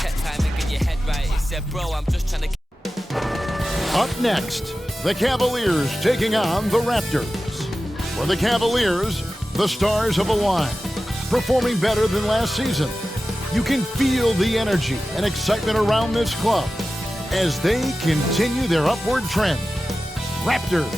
Tech time and get your head right. He said, bro, I'm just trying to... Up next, the Cavaliers taking on the Raptors. For the Cavaliers, the stars have aligned, performing better than last season. You can feel the energy and excitement around this club as they continue their upward trend. Raptors,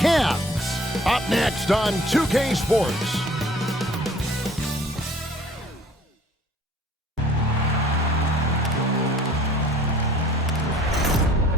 Cavs, up next on 2K Sports.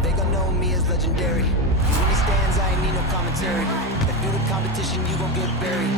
They gon' know me as legendary. When it stands, I ain't need no commentary. If you the competition, you gon' get buried.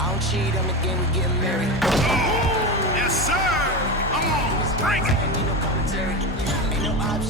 I don't cheat on the game, we getting married. Oh, yes, sir. Come on, bring it.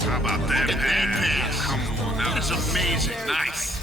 How about that pass? Come on, now that's amazing. Nice.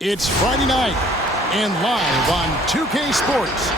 It's Friday night, and live on 2K Sports,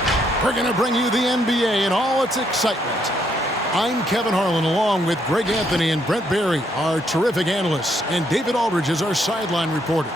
we're going to bring you the NBA and all its excitement. I'm Kevin Harlan, along with Greg Anthony and Brent Barry, our terrific analysts, and David Aldridge is our sideline reporter.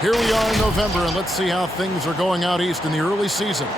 Here we are in November, and let's see how things are going out east in the early season.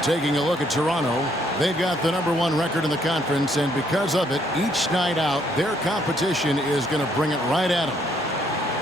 Taking a look at Toronto, they've got the #1 record in the conference, and because of it, each night out, their competition is going to bring it right at them.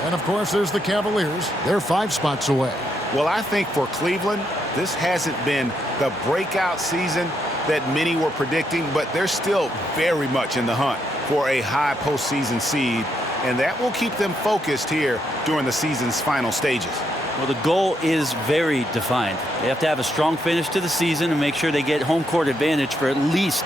And, of course, there's the Cavaliers. They're 5 spots away. Well, I think for Cleveland, this hasn't been the breakout season that many were predicting, but they're still very much in the hunt for a high postseason seed, and that will keep them focused here during the season's final stages. Well, the goal is very defined. They have to have a strong finish to the season and make sure they get home court advantage for at least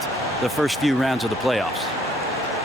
the first few rounds of the playoffs.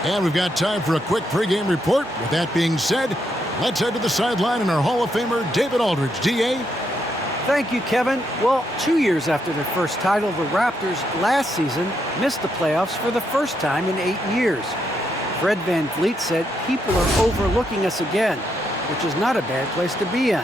And we've got time for a quick pregame report. With that being said, let's head to the sideline and our Hall of Famer, David Aldridge. D.A.? Thank you, Kevin. Well, 2 years after their first title, the Raptors last season missed the playoffs for the first time in 8 years. Fred VanVleet said people are overlooking us again, which is not a bad place to be in.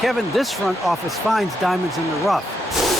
Kevin, this front office finds diamonds in the rough,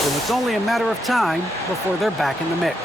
and it's only a matter of time before they're back in the mix.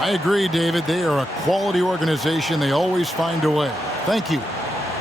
I agree, David. They are a quality organization. They always find a way. Thank you.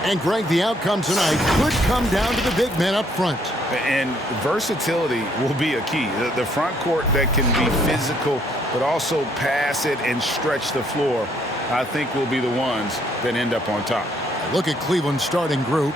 And, Greg, the outcome tonight could come down to the big men up front. And versatility will be a key. The front court that can be physical but also pass it and stretch the floor, I think will be the ones that end up on top. Look at Cleveland's starting group.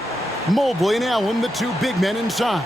Mobley and Allen, the 2 big men inside.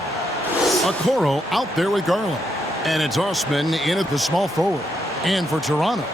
Okoro out there with Garland. And it's Osman in at the small forward. And for Toronto,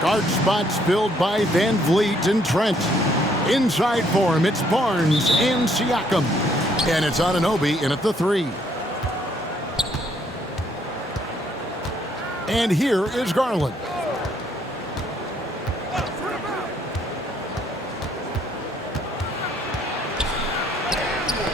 guard spots filled by VanVleet and Trent. Inside for him, it's Barnes and Siakam. And it's Anunoby in at the 3. And here is Garland.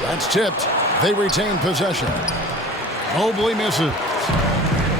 That's tipped. They retain possession. Mobley misses.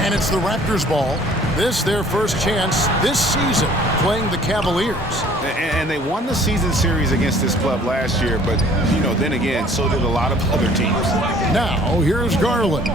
And it's the Raptors' ball. This their first chance this season playing the Cavaliers. And they won the season series against this club last year, but, you know, then again, so did a lot of other teams. Now, here's Garland.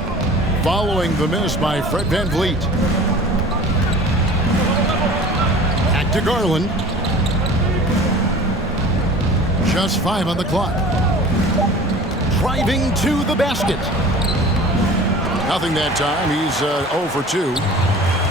Following the miss by Fred VanVleet. Back to Garland. Just 5 on the clock. Driving to the basket. Nothing that time. He's 0 for 2.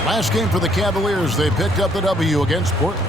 Last game for the Cavaliers, they picked up the W against Portland.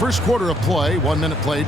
First quarter of play, 1 minute played.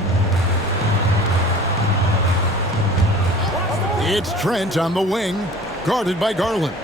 It's Trent on the wing, guarded by Garland.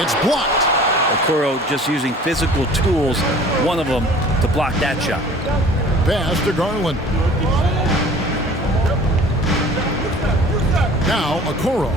It's blocked. Okoro just using physical tools, one of them to block that shot. Pass to Garland. Now Okoro.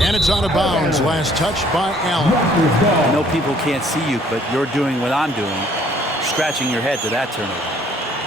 And it's out of bounds. Last touch by Allen. I know people can't see you, but you're doing what I'm doing, scratching your head to that turnover.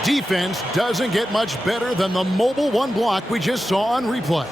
Defense doesn't get much better than the mobile 1 block we just saw on replay.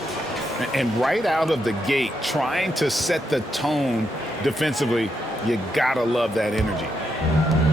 And right out of the gate, trying to set the tone defensively, you gotta love that energy.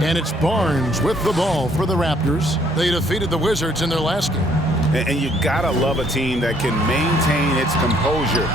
And it's Barnes with the ball for the Raptors. They defeated the Wizards in their last game. And you gotta love a team that can maintain its composure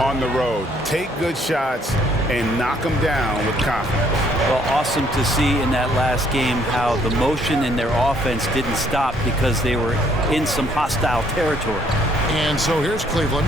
on the road. Take good shots and knock them down with confidence. Well, awesome to see in that last game how the motion in their offense didn't stop because they were in some hostile territory. And so here's Cleveland,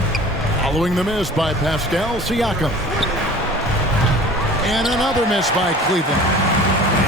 following the miss by Pascal Siakam. And another miss by Cleveland.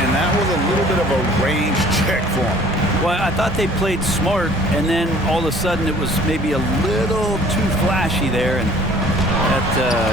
And that was a little bit of a range check for them. Well, I thought they played smart, and then all of a sudden it was maybe a little too flashy there, and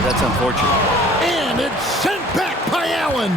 that's unfortunate. And it's sent back by Allen.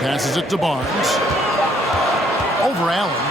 Passes it to Barnes. Over Allen.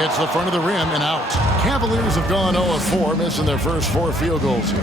Hits the front of the rim and out. Cavaliers have gone 0-4, missing their first 4 field goals here.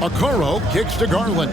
Okoro kicks to Garland.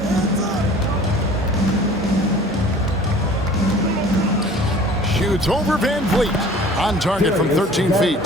Shoots over Van Vliet. On target from 13 feet.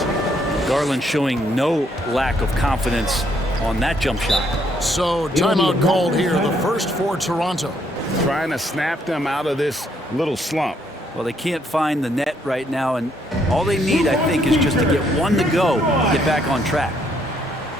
Garland showing no lack of confidence on that jump shot. So timeout called here, the first for Toronto. Trying to snap them out of this little slump. Well, they can't find the net right now, and all they need, I think, is just to get one to go to get back on track.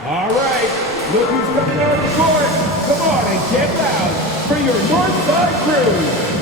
All right, look who's coming on the court. Come on and get loud for your Northside crew.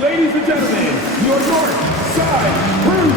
Ladies and gentlemen, your North Side Crew.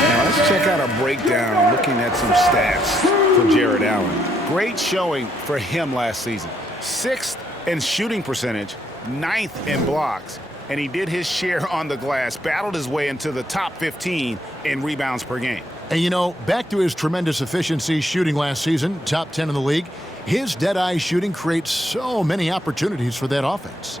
Now let's check out a breakdown looking at some stats for Jared Allen. Great showing for him last season. 6th in shooting percentage, 9th in blocks. And he did his share on the glass, battled his way into the top 15 in rebounds per game. And you know, back to his tremendous efficiency shooting last season, top 10 in the league, his dead-eye shooting creates so many opportunities for that offense.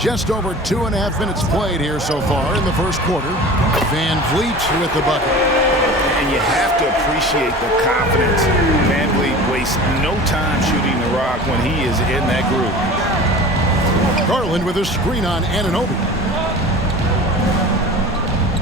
Just over 2.5 minutes played here so far in the first quarter. Van Vliet with the bucket. And you have to appreciate the confidence. Van Vliet wastes no time shooting the rock when he is in that groove. Garland with a screen on Anunoby.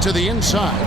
To the inside.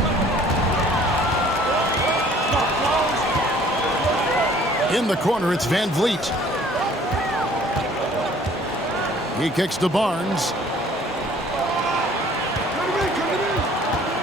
In the corner, it's Van Vliet. He kicks to Barnes.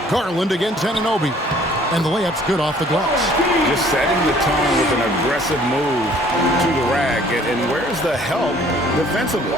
Garland against Anunoby. And the layup's good off the glass. Just setting the tone with an aggressive move to the rack. And where's the help defensively?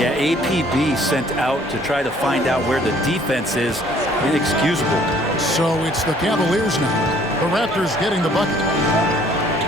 Yeah, APB sent out to try to find out where the defense is. Inexcusable. So it's the Cavaliers now. The Raptors getting the bucket.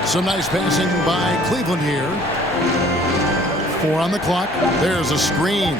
Some nice passing by Cleveland here. 4 on the clock. There's a screen.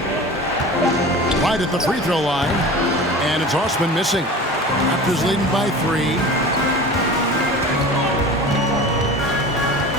Right at the free throw line. And it's Osman missing. Raptors leading by 3.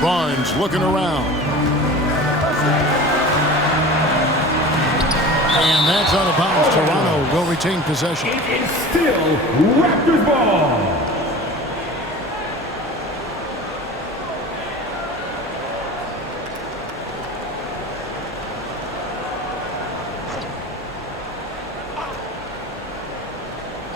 Barnes looking around. And that's out of bounds. Toronto will retain possession. It is still Raptors ball.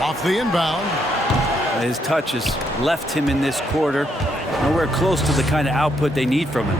Off the inbound. His touch has left him in this quarter. Nowhere close to the kind of output they need from him.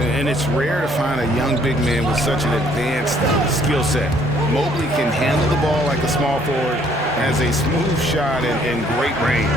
And it's rare to find a young big man with such an advanced skill set. Mobley can handle the ball like a small forward, has a smooth shot and great range.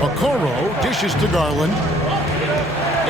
Okoro dishes to Garland.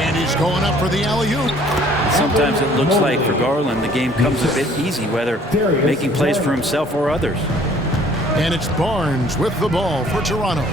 And he's going up for the alley-oop. Sometimes it looks like for Garland the game comes a bit easy, whether making plays for himself or others. And it's Barnes with the ball for Toronto.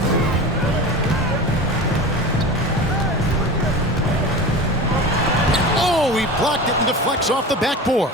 Oh, he blocked it and deflects off the backboard.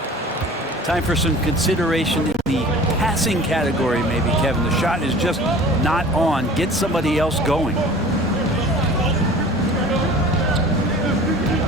Time for some consideration in the passing category, maybe, Kevin. The shot is just not on. Get somebody else going.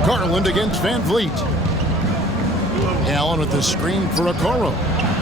Garland against Van Vliet. Allen with the screen for Okoro.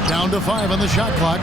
Down to 5 on the shot clock.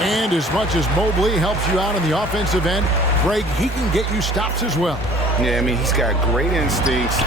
And as much as Mobley helps you out on the offensive end, Greg, he can get you stops as well. Yeah, I mean, he's got great instincts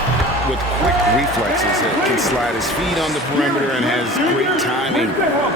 with quick reflexes. Can slide his feet on the perimeter and has great timing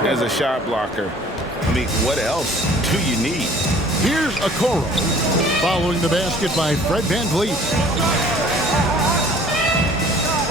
as a shot blocker. I mean, what else do you need? Here's Okoro following the basket by Fred Van Vliet.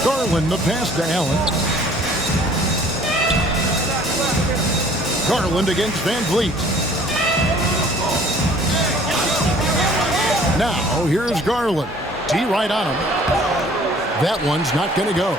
Garland the pass to Allen. Garland against Van Vliet. Now here's Garland. D right on him. That one's not going to go.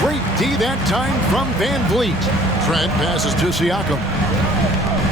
Great D that time from Van Vliet. Trent passes to Siakam.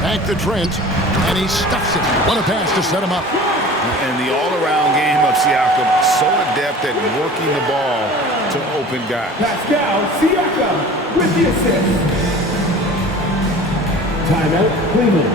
Back to Trent, and he stuffs it. What a pass to set him up. And the all-around game of Siakam, so adept at working the ball to open guys. Pascal Siakam with the assist. Timeout, Cleveland.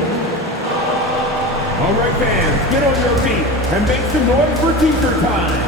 All right, fans, get on your feet and make some noise for teaser time.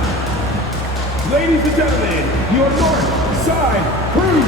Ladies and gentlemen, your North Side Crew.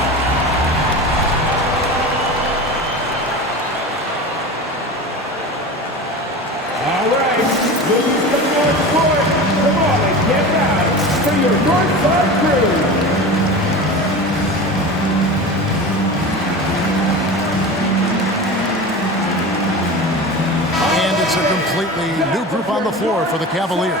For the Cavaliers.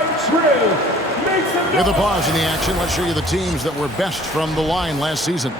With a pause in the action, let's show you the teams that were best from the line last season.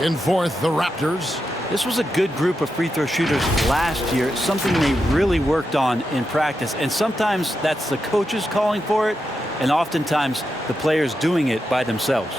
In fourth, the Raptors. This was a good group of free throw shooters last year, something they really worked on in practice. And sometimes that's the coaches calling for it, and oftentimes the players doing it by themselves.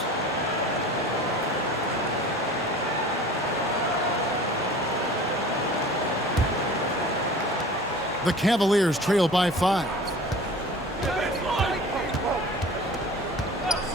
The Cavaliers trail by 5.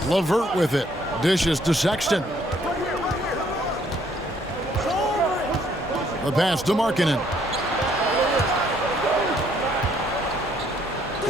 LeVert with it. Dishes to Sexton. The pass to Markkanen.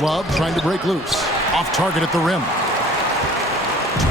Love trying to break loose. Off target at the rim.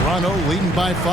Toronto leading by 5.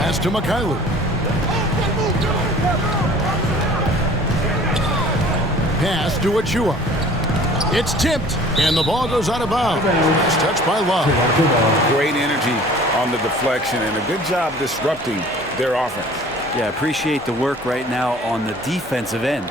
Pass to Mikhailuk. Pass to Achua. It's tipped, and the ball goes out of bounds. It's touched by Love. Great energy on the deflection, and a good job disrupting their offense. Yeah, appreciate the work right now on the defensive end.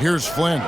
Here's Flynn.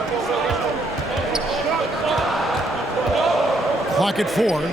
Clock at 4. The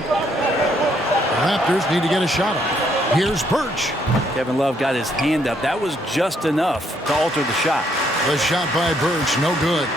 Raptors need to get a shot up. Here's Birch. Kevin Love got his hand up. That was just enough to alter the shot. The shot by Birch, no good.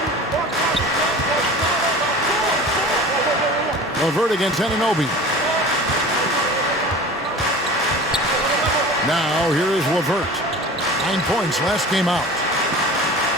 LeVert against Anunoby. Now here is LeVert. 9 points last game out.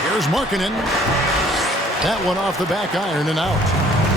Here's Markkanen. That one off the back iron and out.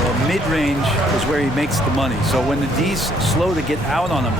Well, mid-range is where he makes the money. So when the D's slow to get out on him,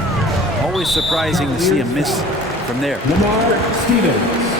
always surprising to see him miss from there. Lamar Stevens.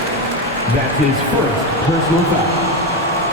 That's his first personal foul.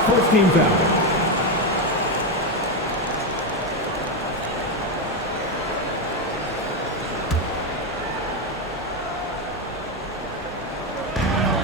First team foul.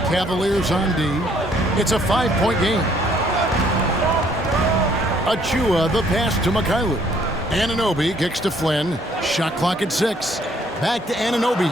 Cavaliers on D. It's a 5-point game. Achua, the pass to Mikhailuk. Anunoby kicks to Flynn. Shot clock at 6. Back to Anunoby.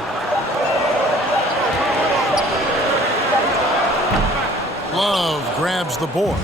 Love grabs the board.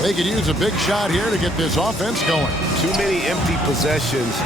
They could use a big shot here to get this offense going. Too many empty possessions.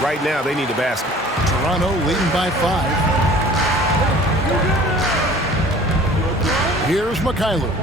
Right now, they need a basket. Toronto leading by 5. Here's Mikhailuk.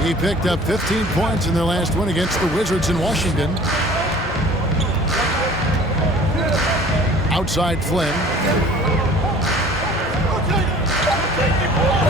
He picked up 15 points in their last win against the Wizards in Washington. Outside Flynn.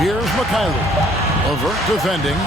Here's Mikhailuk. LeVert defending.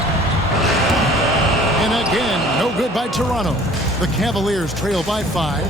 And again, no good by Toronto. The Cavaliers trail by 5.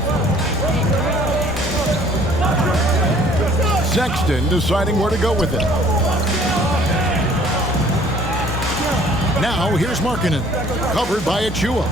Sexton deciding where to go with it. Now here's Markkanen, covered by Achua.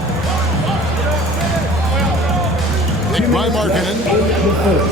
Picked by Markkanen.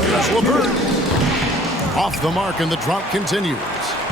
Here's LeVert. Off the mark and the drop continues.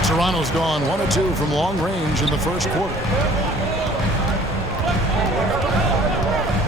Toronto's gone 1 of 2 from long range in the first quarter.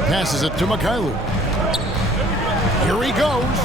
Passes it to Mikhailuk. Here he goes.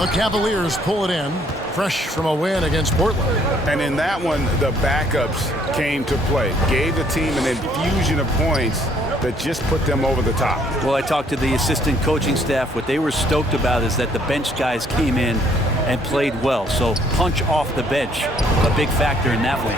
The Cavaliers pull it in. Fresh from a win against Portland. And in that one, the backups came to play. Gave the team an infusion of points that just put them over the top. Well, I talked to the assistant coaching staff. What they were stoked about is that the bench guys came in and played well. So punch off the bench, a big factor in that win.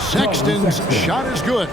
Sexton's shot is good.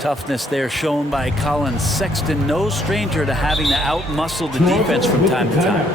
Toughness there shown by Colin Sexton. No stranger to having to outmuscle the defense from time to time.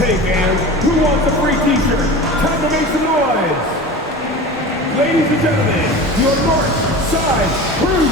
Hey fans, who wants a free t-shirt? Time to make some noise! Ladies and gentlemen, your North Side Crew!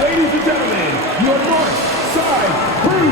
Ladies and gentlemen, your North Side Crew!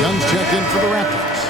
Young's checked in for the Raptors.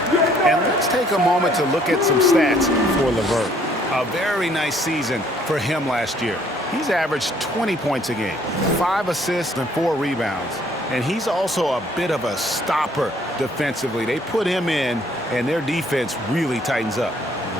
And let's take a moment to look at some stats for LeVert. A very nice season for him last year. He's averaged 20 points a game, 5 assists and 4 rebounds. And he's also a bit of a stopper defensively. They put him in, and their defense really tightens up.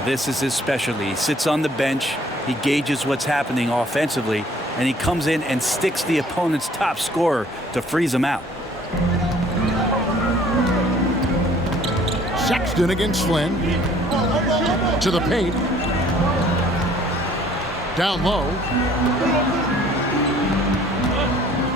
This is his specialty. He sits on the bench, he gauges what's happening offensively, and he comes in and sticks the opponent's top scorer to freeze him out. Sexton against Flynn. To the paint. Down low.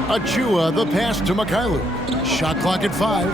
Achua, the pass to Mikhailuk. Shot clock at 5.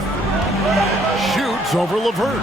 Shoots over LeVert.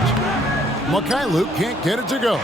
Mikhailuk can't get it to go.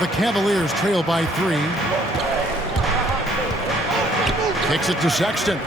The Cavaliers trail by 3. Kicks it to Sexton.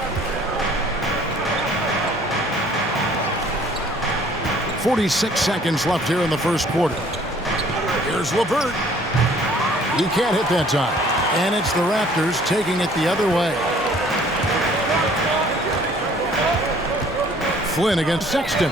46 seconds left here in the first quarter. Here's LeVert. He can't hit that time. And it's the Raptors taking it the other way. Flynn against Sexton.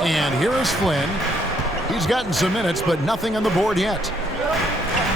And here is Flynn. He's gotten some minutes, but nothing on the board yet.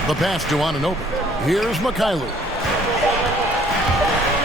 The pass to Anunoby. Here's Mikhailu.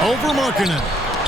Over Markkanen.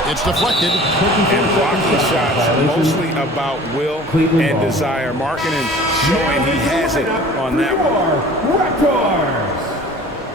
It's deflected. And blocking shots, mostly about will and desire. Markkanen showing he has it on that one. Raptors.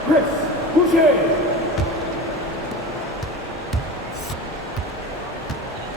Chris Boucher.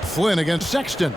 Flynn against Sexton.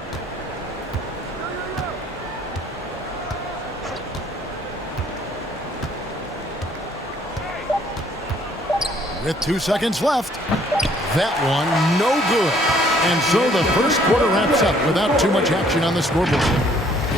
With 2 seconds left. That one, no good. And so the first quarter wraps up without too much action on the scoreboard.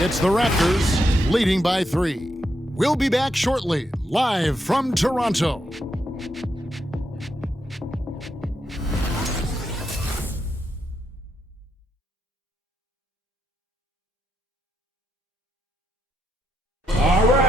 It's the Raptors leading by 3. We'll be back shortly, live from Toronto.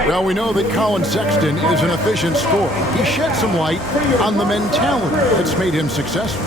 Well, we know that Colin Sexton is an efficient scorer. He shed some light on the mentality that's made him successful.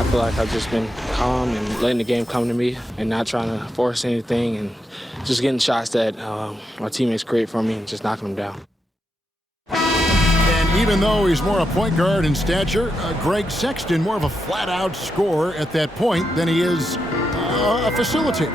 I feel like I've just been calm and letting the game come to me and not trying to force anything and just getting shots that our teammates create for me and just knocking them down. And even though he's more a point guard in stature, Greg Sexton more of a flat-out scorer at that point than he is a facilitator.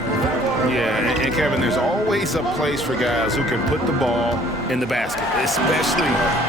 Yeah, and Kevin, there's always a place for guys who can put the ball in the basket, especially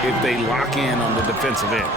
if they lock in on the defensive end.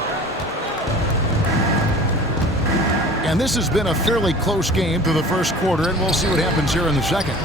And this has been a fairly close game through the first quarter, and we'll see what happens here in the second.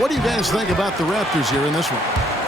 What do you guys think about the Raptors here in this one?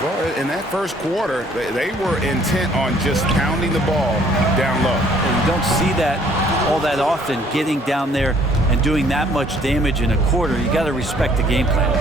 Well, in that first quarter, they were intent on just pounding the ball down low. And you don't see that all that often, getting down there and doing that much damage in a quarter. You got to respect the game plan.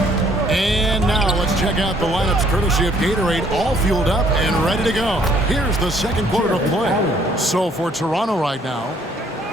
And now let's check out the lineups courtesy of Gatorade, all fueled up and ready to go. Here's the second quarter of play. So for Toronto right now,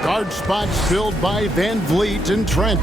guard spots filled by Van Vliet and Trent.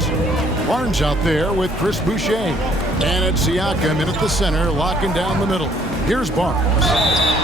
Barnes out there with Chris Boucher. And it's Siakam in at the center, locking down the middle. Here's Barnes.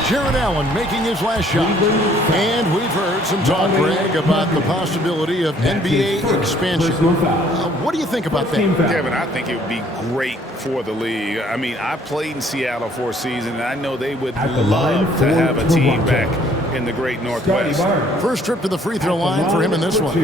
Jared Allen making his last shot. And we've heard some talk, Greg, about the possibility of NBA expansion. What do you think about that? Kevin, I think it would be great for the league. I mean, I played in Seattle for a season, and I know they would love to have a team back in the great Northwest. First trip to the free throw line for him in this one.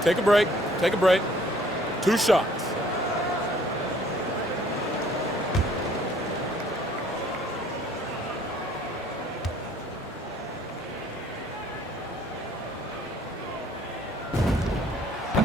Take a break. Take a break. 2 shots.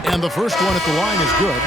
And the first one at the line is good.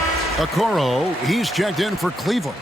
Okoro, he's checked in for Cleveland.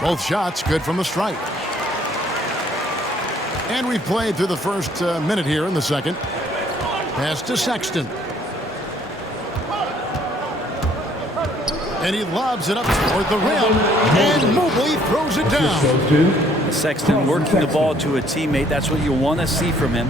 Both shots good from the stripe. And we've played through the first minute here in the second. Pass to Sexton. And he lobs it up toward the rim. And Mobley throws it down. Sexton working the ball to a teammate. That's what you want to see from him.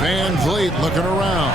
Van Vliet looking around.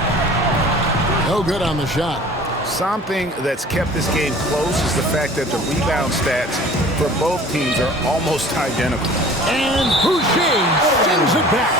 No good on the shot. Something that's kept this game close is the fact that the rebound stats for both teams are almost identical. And Boucher sends it back.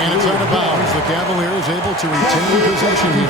And it's out of bounds. The Cavaliers able to retain possession here.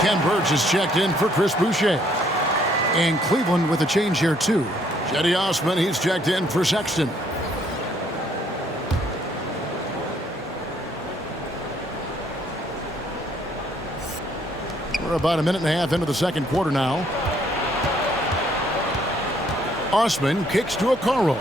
Ken Burge is checked in for Chris Boucher. And Cleveland with a change here too. Cedi Osman, he's checked in for Sexton. We're about a minute and a half into the second quarter now. Osman kicks to Okoro.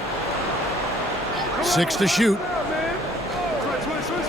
6 to shoot.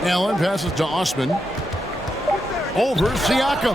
Allen passes to Osman. Over Siakam.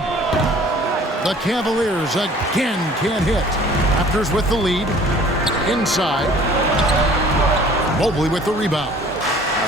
The Cavaliers again can't hit. Raptors with the lead. Inside. Mobley with the rebound.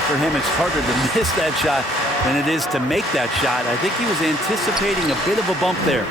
For him, it's harder to miss that shot than it is to make that shot. I think he was anticipating a bit of a bump there.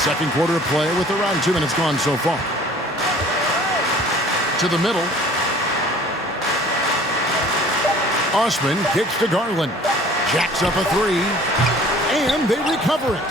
Second quarter of play with around 2 minutes gone so far. To the middle. Osman kicks to Garland. Jacks up a three. And they recover it.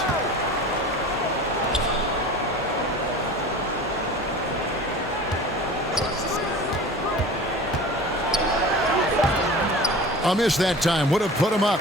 A miss that time would have put him up.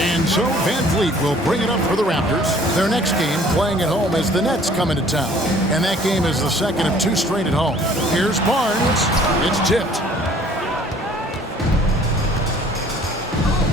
And so Van Vliet will bring it up for the Raptors. Their next game playing at home as the Nets come into town. And that game is the second of 2 straight at home. Here's Barnes. It's tipped.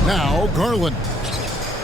Now Garland.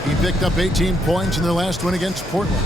He picked up 18 points in their last win against Portland.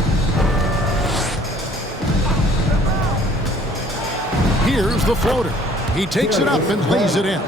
Here's the floater. He takes it up and lays it in.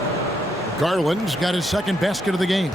Garland's got his second basket of the game.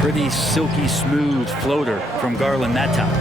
Pretty silky smooth floater from Garland that time.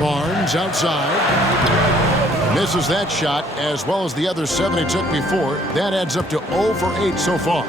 Barnes outside. Misses that shot as well as the other 7 he took before. That adds up to 0 for 8 so far.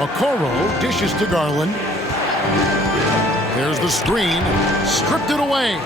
Okoro dishes to Garland. There's the screen. Stripped it away.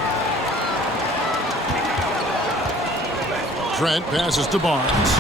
Trent passes to Barnes.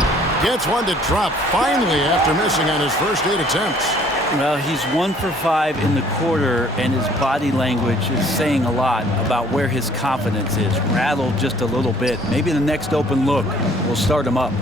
Gets one to drop finally after missing on his first 8 attempts. Well, he's 1 for 5 in the quarter, and his body language is saying a lot about where his confidence is. Rattled just a little bit. Maybe the next open look will start him up.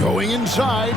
Going inside.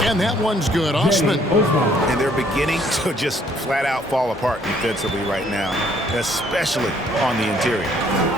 And that one's good. Osman. And they're beginning to just flat out fall apart defensively right now, especially on the interior.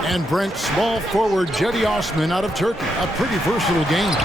And Brent, small forward Jetty Osman out of Turkey. A pretty versatile game.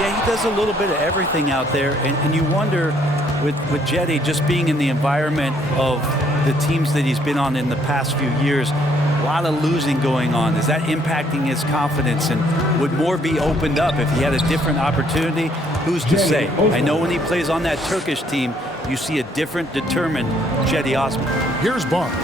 Yeah, he does a little bit of everything out there, and you wonder with Jetty just being in the environment of the teams that he's been on in the past few years, a lot of losing going on. Is that impacting his confidence, and would more be opened up if he had a different opportunity? Who's to say? I know when he plays on that Turkish team, you see a different, determined Jetty Osman. Here's Barnes.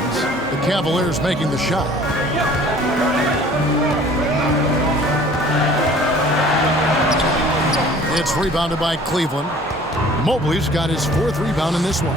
The Cavaliers making the shot. It's rebounded by Cleveland. Mobley's got his 4th rebound in this one.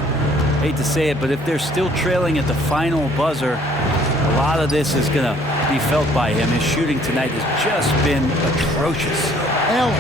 Hate to say it, but if they're still trailing at the final buzzer, a lot of this is going to be felt by him. His shooting tonight has just been atrocious. Allen.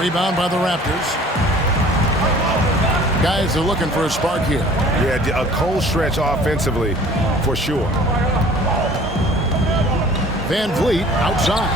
Rebound by the Raptors. Guys are looking for a spark here. Yeah, a cold stretch offensively for sure. Van Vliet outside.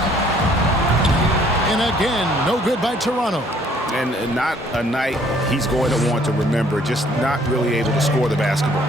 And again, no good by Toronto. And not a night he's going to want to remember, just not really able to score the basketball.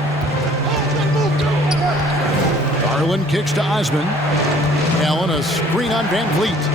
Garland kicks to Osman. Allen a screen on Van Vliet.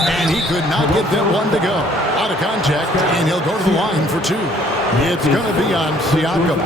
And he could not get that one to go. Out of contact, and he'll go to the line for 2. It's going to be on Siakam.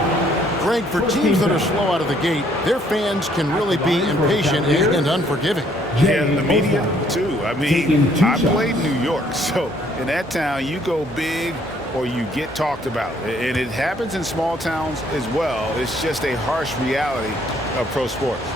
Greg, for teams that are slow out of the gate, their fans can really be impatient and unforgiving. Yeah, the media, too. I mean, I played New York, so in that town, you go big or you get talked about. And it happens in small towns as well. It's just a harsh reality of pro sports.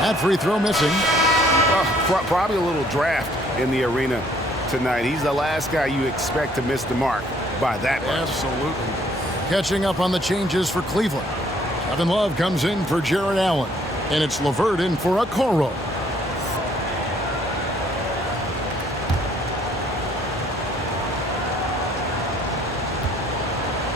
That free throw missing. Probably a little draft in the arena tonight. He's the last guy you expect to miss the mark by that much. Absolutely. Catching up on the changes for Cleveland. Kevin Love comes in for Jared Allen. And it's LeVert in for Okoro.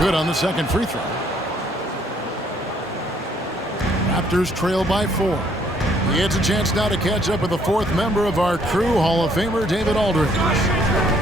Good on the second free throw. Raptors trail by 4. He gets a chance now to catch up with the 4th member of our crew, Hall of Famer David Aldridge.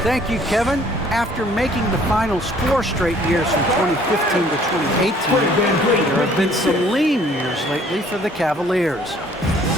Thank you, Kevin. After making the finals 4 straight years from 2015 to 2018, there have been some lean years lately for the Cavaliers.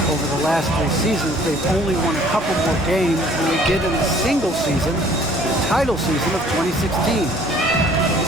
Over the last 3 seasons, they've only won a couple more games than they did in a single season, the title season of 2016.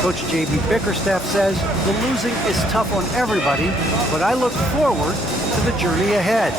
Coach J.B. Bickerstaff says the losing is tough on everybody, but I look forward to the journey ahead.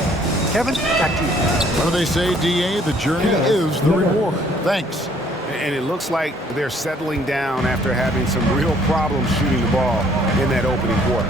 Kevin, back to you. What do they say, DA? The journey is the reward. Thanks. And it looks like they're settling down after having some real problems shooting the ball in that opening quarter.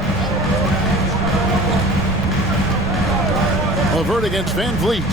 LeVert against Van Vliet.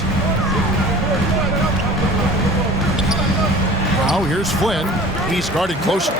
Now here's Flynn. He's guarded closely.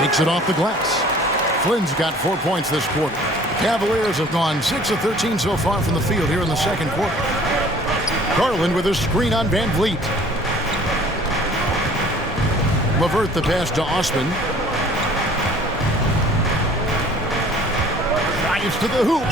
Makes it off the glass. Flynn's got 4 points this quarter. The Cavaliers have gone 6 of 13 so far from the field here in the second quarter. Garland with a screen on Van Vliet. LeVert the pass to Osman. Drives to the hoop.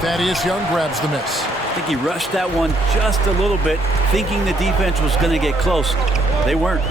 Thaddeus Young grabs the miss. I think he rushed that one just a little bit, thinking the defense was going to get close. They weren't.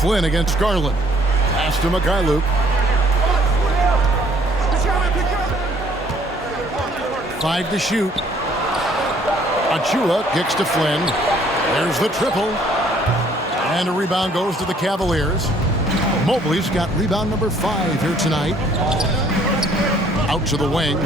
Flynn against Garland. Pass to Mikhailuk. 5 to shoot. Achua kicks to Flynn. There's the triple. And a rebound goes to the Cavaliers. Mobley's got rebound number 5 here tonight. Out to the wing.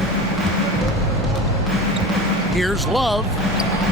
Here's Love.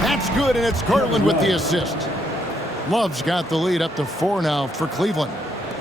That's good, and it's Garland with the assist. Love's got the lead up to 4 now for Cleveland.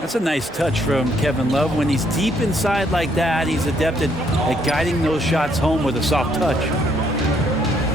That's a nice touch from Kevin Love. When he's deep inside like that, he's adapted at guiding those shots home with a soft touch.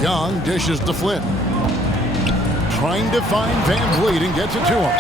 Young dishes to Flynn. Trying to find Van Vliet and gets it to him.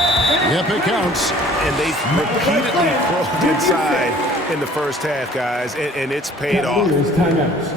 Yep, it counts. And they've repeatedly probed inside in the first half, guys, and it's paid off. Timeouts.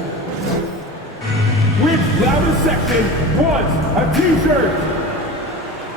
Which loudest section wants a t-shirt?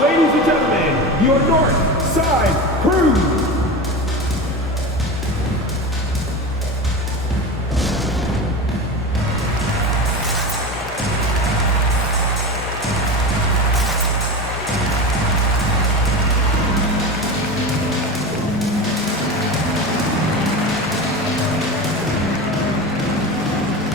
Ladies and gentlemen, your North Side Crew.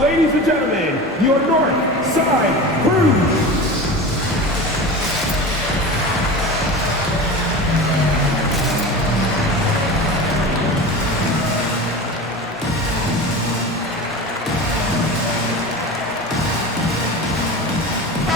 Ladies and gentlemen, your North Side Crew.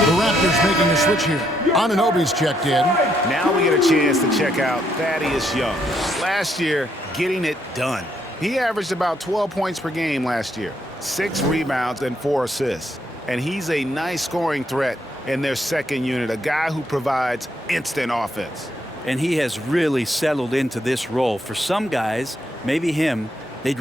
The Raptors making a switch here. Anunoby's checked in. Now we get a chance to check out Thaddeus Young. Last year, getting it done. He averaged about 12 points per game last year, 6 rebounds and 4 assists. And he's a nice scoring threat in their second unit, a guy who provides instant offense. And he has really settled into this role. For some guys, maybe him, they'd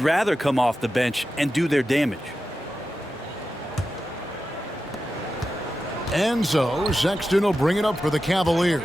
rather come off the bench and do their damage. And so Sexton will bring it up for the Cavaliers.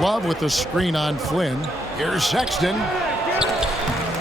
Love with the screen on Flynn. Here's Sexton.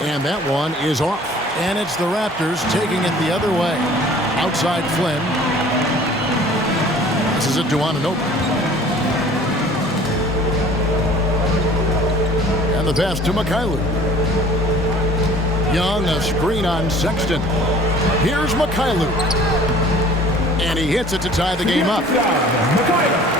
And that one is off. And it's the Raptors taking it the other way. Outside Flynn. This is it to Anunoby. And the pass to Mikhailuk. Young, a screen on Sexton. Here's Mikhailuk. And he hits it to tie the game up.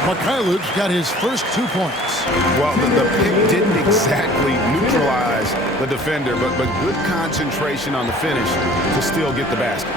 Mikhailuk's got his first 2 points. Well, the pick didn't exactly neutralize the defender, but good concentration on the finish to still get the basket.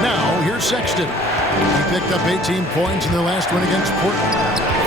Now, here's Sexton. He picked up 18 points in their last win against Portland.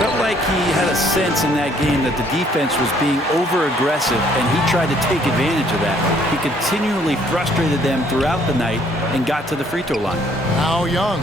Felt like he had a sense in that game that the defense was being over-aggressive, and he tried to take advantage of that. He continually frustrated them throughout the night and got to the free throw line. Now Young,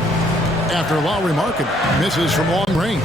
after Lowry Markin misses from long range.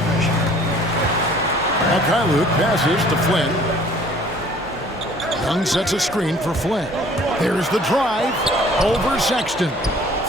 Mikhailuk passes to Flynn. Young sets a screen for Flynn. There's the drive over Sexton.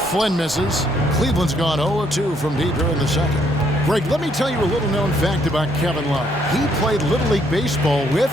Flynn misses. Cleveland's gone 0-2 from deep here in the second. Greg, let me tell you a little known fact about Kevin Love. He played Little League Baseball with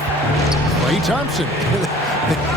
Klay Thompson.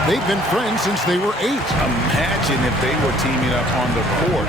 They've been friends since they were 8. Imagine if they were teaming up on the court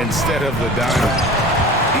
instead of the diamond.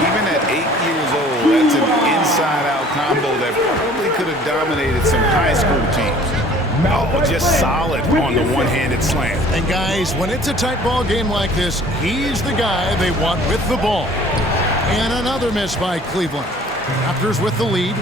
Even at 8 years old, that's an inside-out combo that probably could have dominated some high school teams. Oh, just solid on the one-handed slam. And guys, when it's a tight ball game like this, he's the guy they want with the ball. And another miss by Cleveland. Raptors with the lead.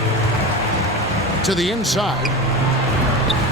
To the inside.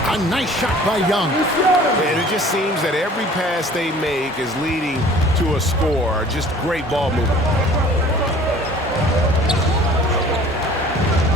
A nice shot by Young. And it just seems that every pass they make is leading to a score. Just great ball movement.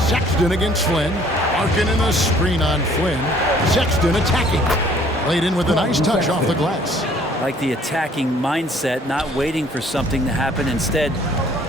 Sexton against Flynn. Arkin in a screen on Flynn. Sexton attacking. Laid in with a nice touch off the glass. Like the attacking mindset, not waiting for something to happen. Instead,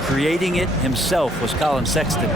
creating it himself was Colin Sexton.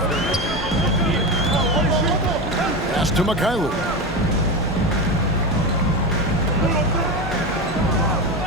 Pass to Mikhailuk.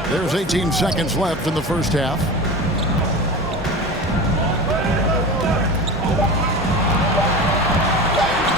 There's 18 seconds left in the first half.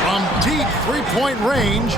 From deep three-point range,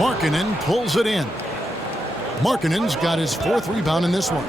Markkanen pulls it in. Markkanen's got his 4th rebound in this one.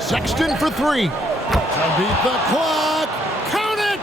Sexton for 3. To beat the clock. Count it!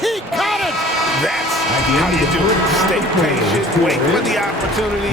He got it! That's how you do it. Stay patient, wait for the opportunity,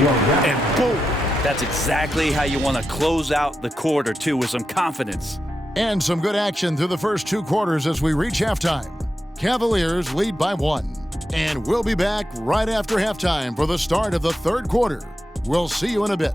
and boom. That's exactly how you want to close out the quarter, too, with some confidence. And some good action through the first 2 quarters as we reach halftime. Cavaliers lead by 1. And we'll be back right after halftime for the start of the 3rd quarter. We'll see you in a bit.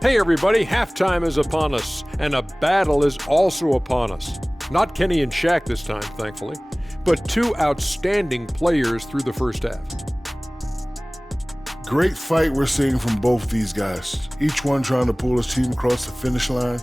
Hey everybody, halftime is upon us, and a battle is also upon us. Not Kenny and Shaq this time, thankfully, but 2 outstanding players through the first half. Great fight we're seeing from both these guys. Each one trying to pull his team across the finish line.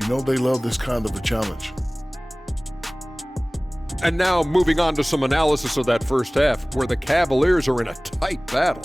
You know they love this kind of a challenge. And now moving on to some analysis of that first half, where the Cavaliers are in a tight battle.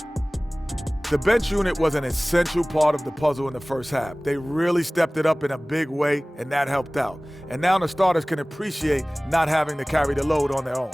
The bench unit was an essential part of the puzzle in the first half. They really stepped it up in a big way, and that helped out. And now the starters can appreciate not having to carry the load on their own.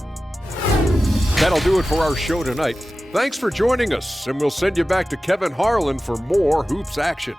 That'll do it for our show tonight. Thanks for joining us, and we'll send you back to Kevin Harlan for more hoops action.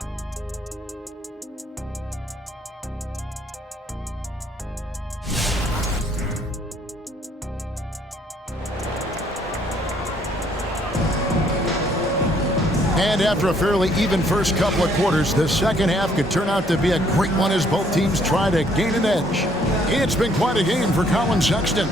And after a fairly even first couple of quarters, the second half could turn out to be a great one as both teams try to gain an edge. It's been quite a game for Colin Sexton.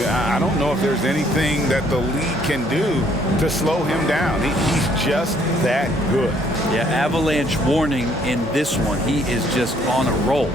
Yeah, I don't know if there's anything that the league can do to slow him down. He's just that good. Yeah, avalanche warning in this one. He is just on a roll.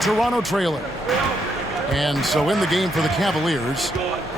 Toronto trailer. And so in the game for the Cavaliers,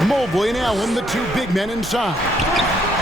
Mobley and Allen, the 2 big men inside.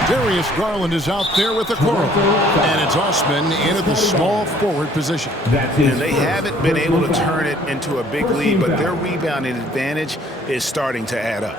Darius Garland is out there with the coral. And it's Osman in at the small forward position. And they haven't been able to turn it into a big lead, but their rebounding advantage is starting to add up.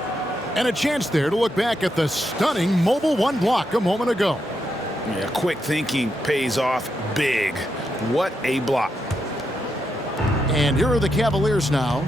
And a chance there to look back at the stunning mobile 1 block a moment ago. Yeah, quick thinking pays off big. What a block. And here are the Cavaliers now.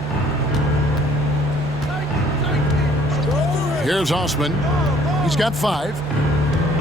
Here's Osman. He's got 5.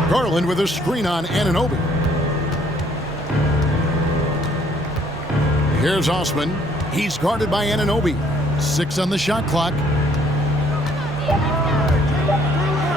Garland with a screen on Anunoby. Here's Osman. He's guarded by Anunoby. 6 on the shot clock.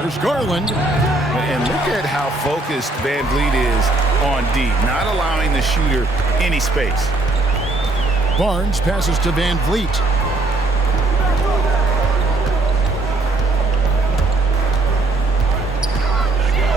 There's Garland. And look at how focused Van Vliet is on D, not allowing the shooter any space. Barnes passes to Van Vliet.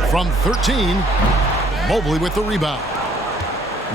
From 13, Mobley with the rebound.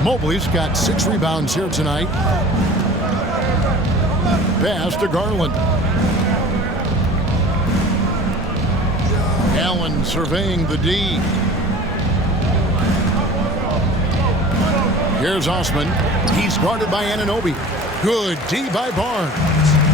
Mobley's got 6 rebounds here tonight. Pass to Garland. Allen surveying the D. Here's Osman. He's guarded by Anunoby. Good D by Barnes.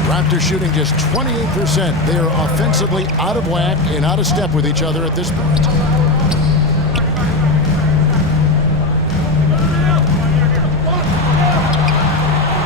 Raptors shooting just 28%. They are offensively out of whack and out of step with each other at this point.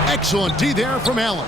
Excellent D there from Allen.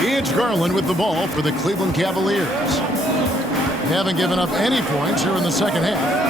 It's Garland with the ball for the Cleveland Cavaliers. They haven't given up any points here in the second half.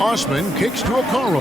Osman kicks to Okoro.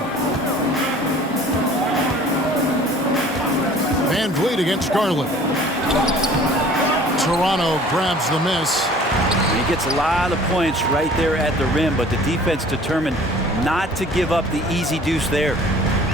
Van Vliet against Garland. Toronto grabs the miss. He gets a lot of points right there at the rim, but the defense determined not to give up the easy deuce there.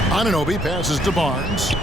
Anunoby passes to Barnes.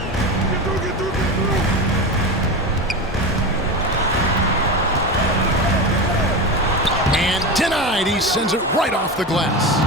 And denied. He sends it right off the glass.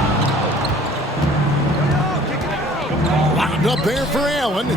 Locked up there for Allen.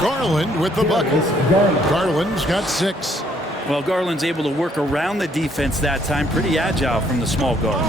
Garland with the bucket. Garland's got 6. Well, Garland's able to work around the defense that time. Pretty agile from the small guard.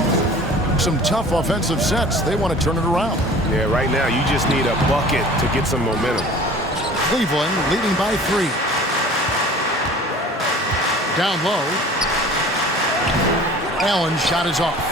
Some tough offensive sets. They want to turn it around. Yeah, right now you just need a bucket to get some momentum. Cleveland leading by 3. Down low. Allen's shot is off.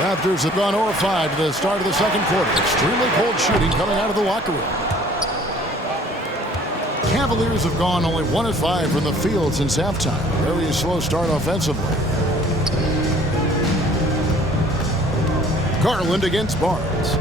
Raptors have gone 0-5 to the start of the second quarter. Extremely cold shooting coming out of the locker room. Cavaliers have gone only 1-5 from the field since halftime. Very slow start offensively. Garland against Barnes.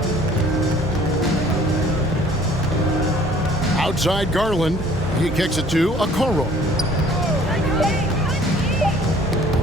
Outside Garland. He kicks it to Okoro.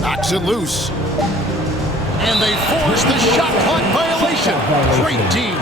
Knocks it loose. And they force the shot clock violation. Great team.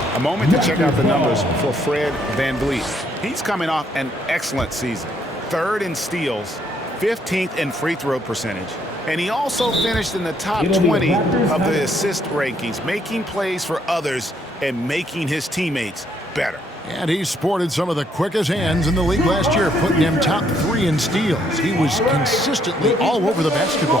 A moment to check out the numbers for Fred VanVleet. He's coming off an excellent season. 3rd in steals, 15th in free throw percentage. And he also finished in the top 20 of the assist rankings, making plays for others and making his teammates better. And he sported some of the quickest hands in the league last year, putting him top 3 in steals. He was consistently all over the basketball.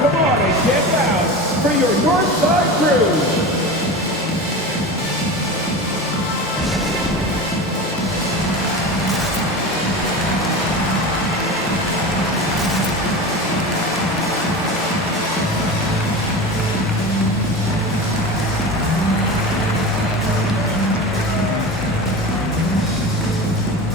Come on and get out for your Northside Crew.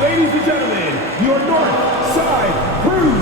Ladies and gentlemen, your North Side Crew.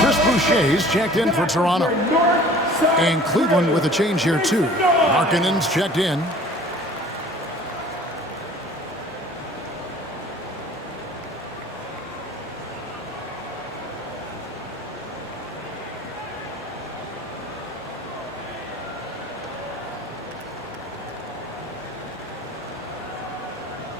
Chris Boucher's checked in for Toronto. And Cleveland with a change here too. Markkanen's checked in.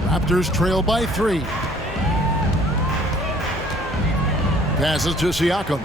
Raptors trail by 3. Passes to Siakam.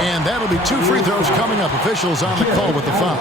And that'll be 2 free throws coming up. Officials on the call with the foul.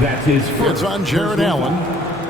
That's his first. It's on Jared Allen.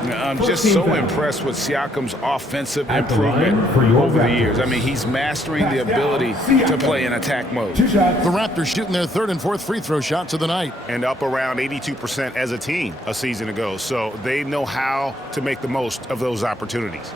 I'm just so impressed with Siakam's offensive improvement over the years. I mean, he's mastering the ability to play in attack mode. The Raptors shooting their 3rd and 4th free throw shots of the night. And up around 82% as a team a season ago. So they know how to make the most of those opportunities.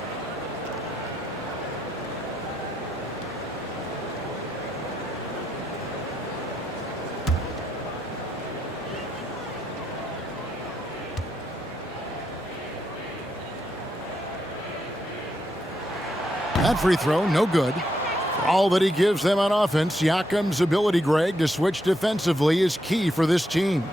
That free throw, no good. For all that he gives them on offense, Siakam's ability, Greg, to switch defensively is key for this team.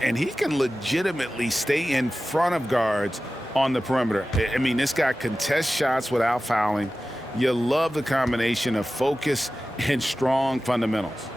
And he can legitimately stay in front of guards on the perimeter. I mean, this guy contests shots without fouling. You love the combination of focus and strong fundamentals.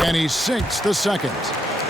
And he sinks the second.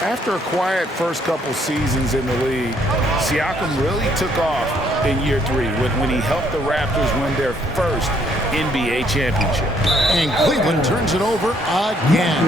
After a quiet first couple seasons in the league, Siakam really took off in year 3 when he helped the Raptors win their first NBA championship. And Cleveland turns it over again.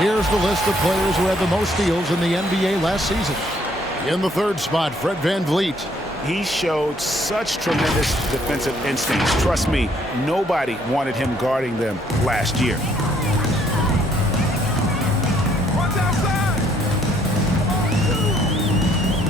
Here's the list of players who had the most steals in the NBA last season. In the third spot, Fred VanVleet. He showed such tremendous defensive instincts. Trust me, nobody wanted him guarding them last year.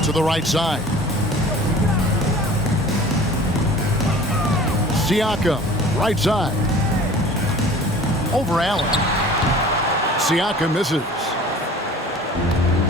To the right side. Siakam, right side. Over Allen. Siakam misses.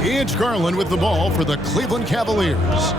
It's Garland with the ball for the Cleveland Cavaliers.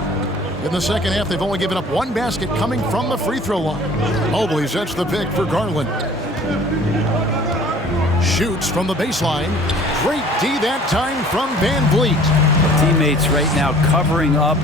In the second half, they've only given up 1 basket coming from the free throw line. Mobley sets the pick for Garland. Shoots from the baseline. Great D that time from VanVleet. Teammates right now covering up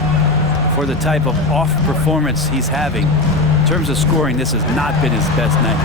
for the type of off performance he's having. In terms of scoring, this has not been his best night.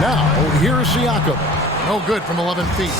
Now, here's Siakam. No good from 11 feet.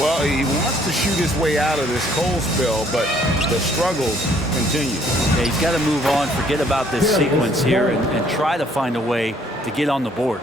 Well, he wants to shoot his way out of this cold spell, but the struggles continue. Yeah, he's got to move on, forget about this sequence here, and try to find a way to get on the board.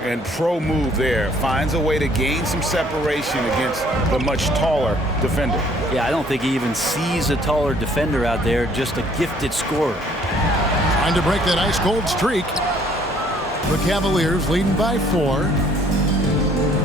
And pro move there. Finds a way to gain some separation against the much taller defender. Yeah, I don't think he even sees a taller defender out there, just a gifted scorer. Trying to break that ice-cold streak. The Cavaliers leading by 4.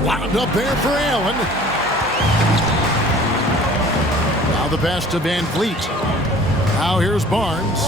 Wound up there for Allen. Now the pass to VanVleet. Now here's Barnes.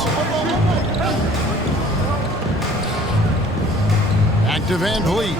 Back to VanVleet.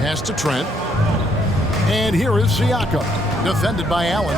Pass to Trent. And here is Siakam. Defended by Allen.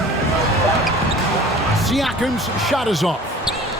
Siakam's shot is off.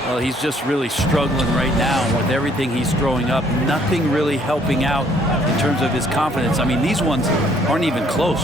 Well, he's just really struggling right now with everything he's throwing up. Nothing really helping out in terms of his confidence. I mean, these ones aren't even close.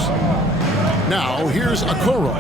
Now, here's Okoro.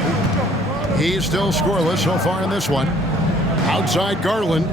He's still scoreless so far in this one. Outside Garland.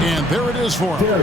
And there it is for him.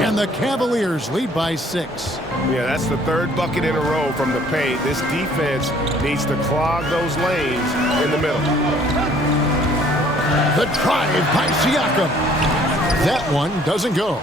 And the Cavaliers lead by 6. Yeah, that's the 3rd bucket in a row from the paint. This defense needs to clog those lanes in the middle. The drive by Siakam. That one doesn't go.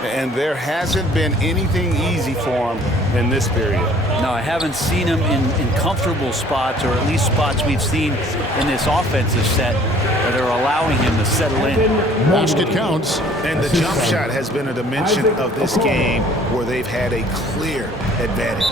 And there hasn't been anything easy for him in this period. No, I haven't seen him in comfortable spots, or at least spots we've seen in this offensive set that are allowing him to settle in. Basket counts. And the jump shot has been a dimension of this game where they've had a clear advantage.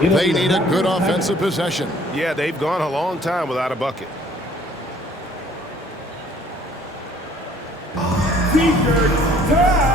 They need a good offensive possession. Yeah, they've gone a long time without a bucket. T-shirt time!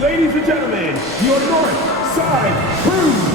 Ladies and gentlemen, your North Side Crew!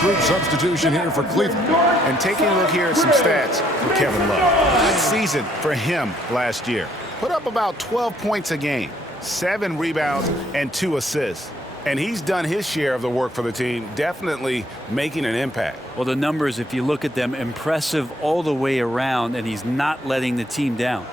group substitution here for Cleveland. And taking a look here at some stats for Kevin Love. Good season for him last year. Put up about 12 points a game, 7 rebounds, and 2 assists. And he's done his share of the work for the team, definitely making an impact. Well, the numbers, if you look at them, impressive all the way around, and he's not letting the team down.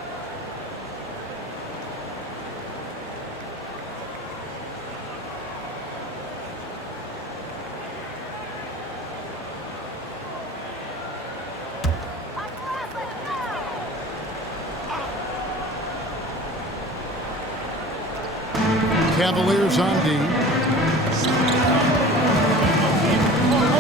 Cavaliers on D.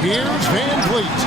Here's Van Vliet.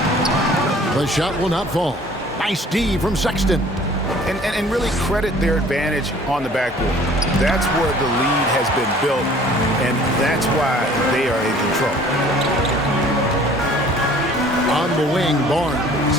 The shot will not fall. Nice D from Sexton. And really credit their advantage on the backboard. That's where the lead has been built, and that's why they are in control. On the wing, Barnes.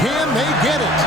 Can they get it?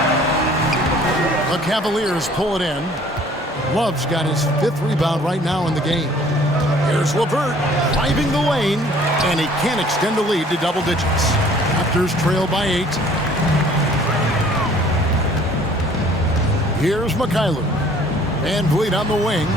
The Cavaliers pull it in. Love's got his 5th rebound right now in the game. Here's LeVert driving the lane, and he can't extend the lead to double digits. Raptors trail by 8. Here's Mikhailuk. Van Vliet on the wing.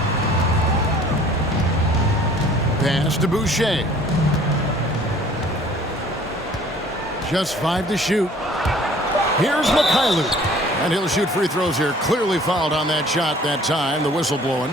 Pass to Boucher. Just 5 to shoot. Here's Mikhailuk. And he'll shoot free throws here. Clearly fouled on that shot that time. The whistle blowing.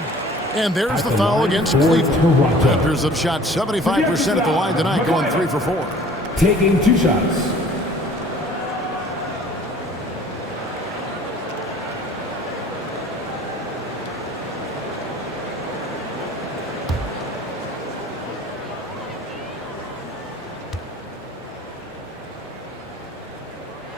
And there's the foul against Cleveland. Raptors have shot 75% at the line tonight, going 3 for 4. Taking 2 shots.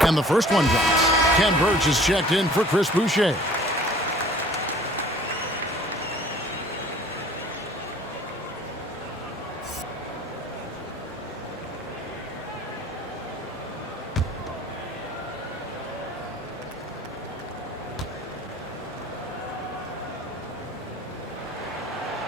And the first one drops. Ken Burge is checked in for Chris Boucher.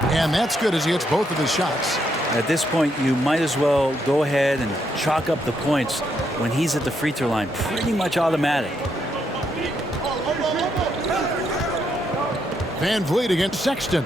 And that's good as he hits both of his shots. At this point, you might as well go ahead and chalk up the points when he's at the free throw line. Pretty much automatic. Van Vliet against Sexton.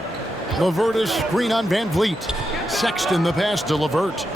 LeVert is screen on Van Vliet. Sexton the pass to LeVert.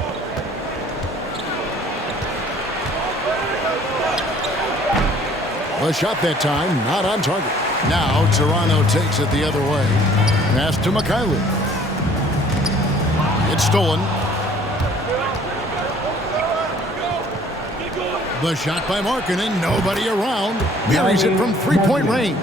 A shot that time, not on target. Now Toronto takes it the other way. Pass to Mikhailuk. It's stolen. The shot by Markkanen, nobody around. Buries it from 3-point range.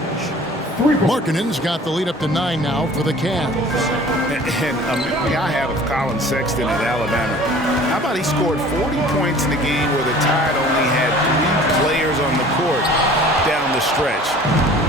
Markkanen's got the lead up to 9 now for the Cavs. And a memory I have of Colin Sexton at Alabama. How about he scored 40 points in the game where the Tide only had 3 players on the court down the stretch.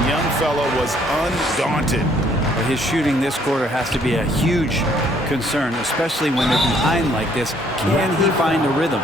Young fellow was undaunted. But his shooting this quarter has to be a huge concern, especially when they're behind like this. Can he find a rhythm?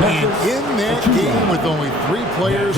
And in that game with only 3 players,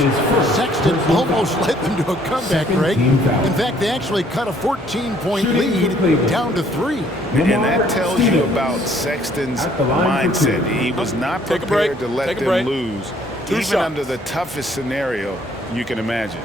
Sexton almost led them to a comeback, Greg. In fact, they actually cut a 14-point lead down to 3. And that tells you about Sexton's mindset. He was not prepared to let them lose, even under the toughest scenario you can imagine.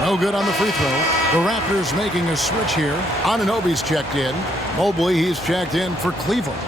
No good on the free throw. The Raptors making a switch here. Anunoby's checked in. Mobley, he's checked in for Cleveland.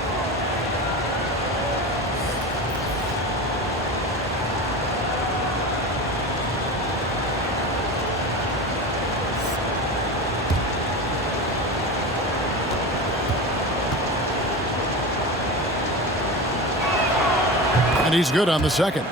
And he's good on the second.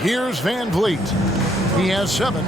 Here's Van Vliet. He has 7.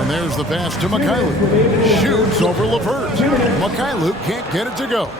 And there's the pass to Mikhailuk. Shoots over LeVert. Mikhailuk can't get it to go.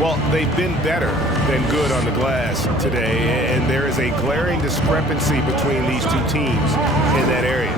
Well, they've been better than good on the glass today, and there is a glaring discrepancy between these two teams in that area.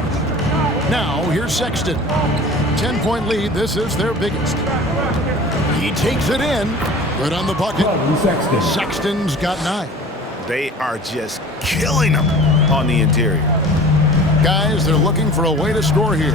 Now, here's Sexton. 10-point lead. This is their biggest. He takes it in. Good on the bucket. Sexton's got 9. They are just killing them on the interior. Guys, they're looking for a way to score here.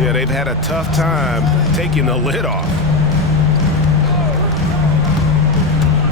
Yeah, they've had a tough time taking the lid off.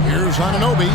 Here's Anunoby.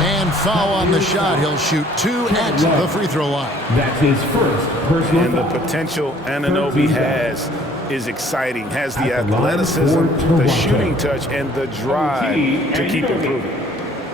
And foul on the shot. He'll shoot 2 at the free throw line. That's his first personal And the foul. potential Anunoby has is exciting. Has the athleticism, the shooting touch, and the drive to keep improving.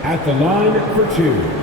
At the line for 2.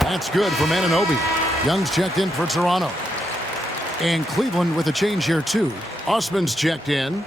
That's good from Anunoby. Young's checked in for Toronto. And Cleveland with a change here, too. Osman's checked in.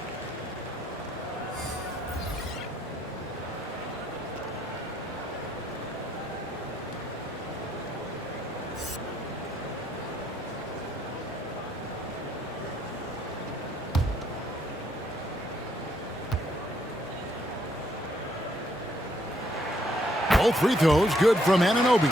Both free throws good from Anunoby.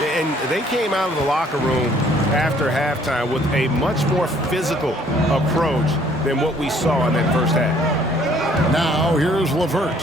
And they came out of the locker room after halftime with a much more physical approach than what we saw in that first half. Now here's LeVert.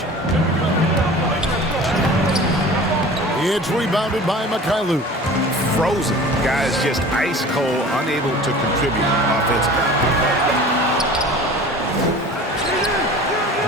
It's rebounded by Mikhailuk. Frozen. Guys just ice cold, unable to contribute offensively.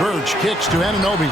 Birch kicks to Anunoby.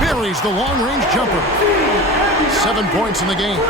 Buries the long-range jumper. 7 points in the game.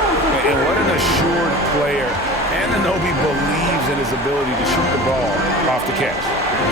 And what an assured player. Anunoby believes in his ability to shoot the ball off the catch.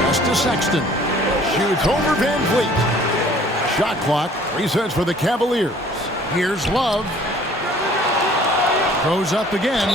Just to Sexton. Shoots over Van Vliet. Shot clock resets for the Cavaliers. Here's Love. Goes up again.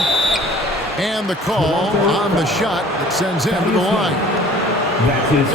And the call on the shot that sends him to the line.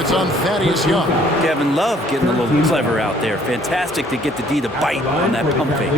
It's on Thaddeus Young. Kevin Love getting a little clever out there. Fantastic to get the D to bite on that pump fake.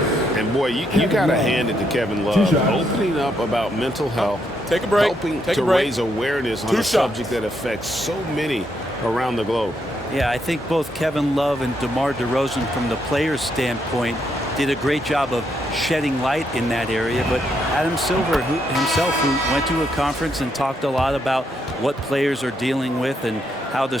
And boy, you got to hand it to Kevin Love. Opening up about mental health. Take a break. Helping to raise awareness on a subject that affects so many around the globe. Yeah, I think both Kevin Love and DeMar DeRozan, from the player's standpoint, did a great job of shedding light in that area. But Adam Silver himself, who went to a conference and talked a lot about what players are dealing with and how the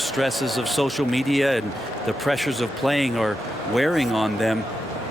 stresses of social media and the pressures of playing are wearing on them,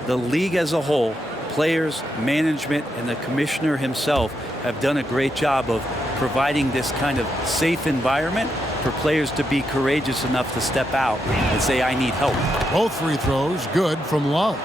the league as a whole, players, management, and the commissioner himself have done a great job of providing this kind of safe environment for players to be courageous enough to step out and say, I need help. Both free throws good from Love.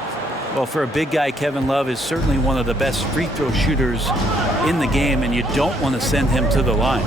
Well, for a big guy, Kevin Love is certainly one of the best free throw shooters in the game, and you don't want to send him to the line.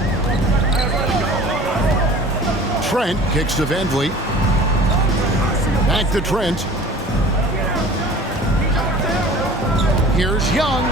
Trent kicks to Van Vliet. Back to Trent. Here's Young.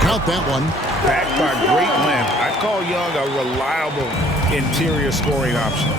Count that one. Backed by great length. I call Young a reliable interior scoring option.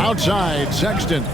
Outside, Sexton.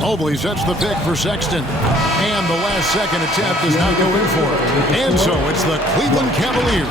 Mobley sets the pick for Sexton. And the last second attempt does not go in for it. And so it's the Cleveland Cavaliers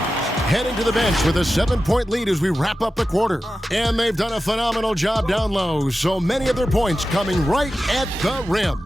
heading to the bench with a 7-point lead as we wrap up the quarter. And they've done a phenomenal job down low. So many of their points coming right at the rim.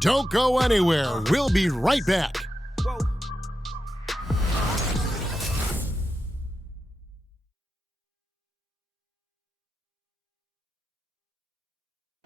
Don't go anywhere. We'll be right back.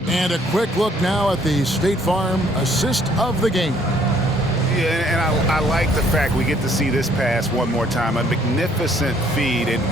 And a quick look now at the State Farm assist of the game. Yeah, and I like the fact we get to see this pass one more time. A magnificent feed, and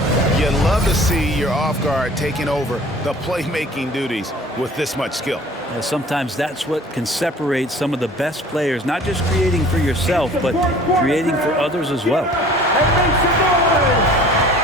you love to see your off guard taking over the playmaking duties with this much skill. Yeah, sometimes that's what can separate some of the best players, not just creating for yourself, but creating for others as well.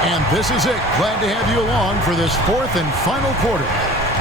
And this is it. Glad to have you along for this fourth and final quarter.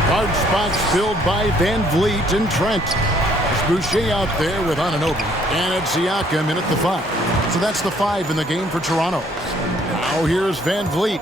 Guard spots filled by Van Vliet and Trent. It's Boucher out there with Anunoby. And it's Siakam in at the 5. So that's the 5 in the game for Toronto. Now here's Van Vliet.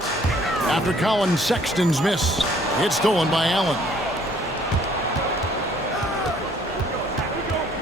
After Colin Sexton's miss, it's stolen by Allen.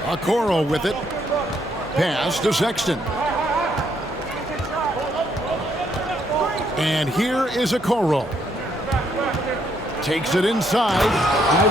Okoro with it. Pass to Sexton. And here is Okoro. Takes it inside,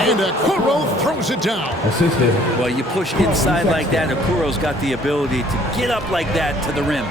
and Okoro throws it down. Assisted. Well, you push inside like that, Okoro's got the ability to get up like that to the rim.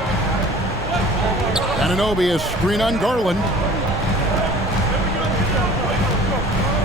Anunoby is screen on Garland.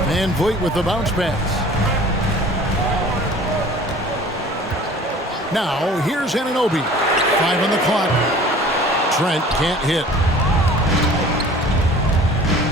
Van Vliet with the bounce pass. Now, here's Anunoby. 5 on the clock. Trent can't hit.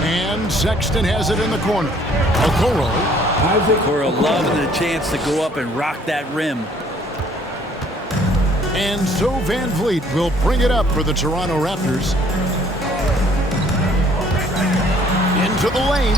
And Sexton has it in the corner. Okoro loving the chance to go up and rock that rim. And so Van Vliet will bring it up for the Toronto Raptors. Into the lane.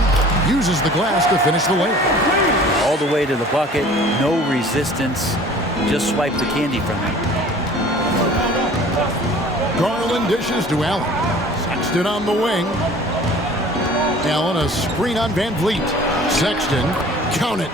Uses the glass to finish the lane. All the way to the bucket. No resistance. Just swipe the candy from him. Garland dishes to Allen. Sexton on the wing. Allen a screen on Van Vliet. Sexton, count it.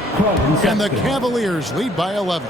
And the Cavaliers lead by 11.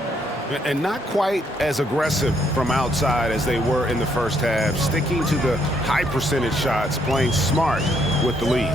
And not quite as aggressive from outside as they were in the first half. Sticking to the high percentage shots, playing smart with the lead.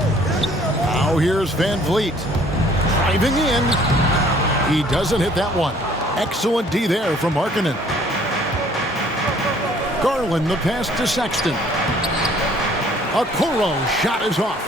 Now here's Van Vliet. Driving in. He doesn't hit that one. Excellent D there from Markkanen. Garland the pass to Sexton. Okoro shot is off.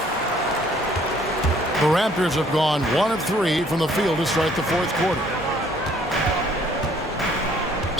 The Raptors have gone 1 of 3 from the field to start the fourth quarter.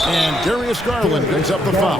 And Darius Garland picks up the foul.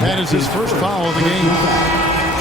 That is his first foul of the game.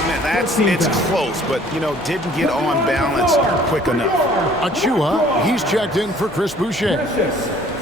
Man, it's close, but, didn't get on balance quick enough. Achua, he's checked in for Chris Boucher.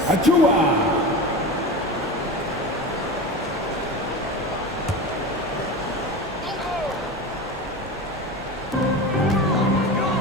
Achua.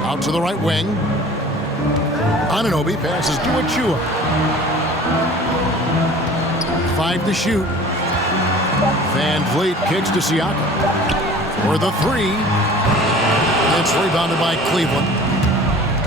Out to the right wing. Anunoby passes to Achua. 5 to shoot. Van Vliet kicks to Siakam. For the 3. It's rebounded by Cleveland.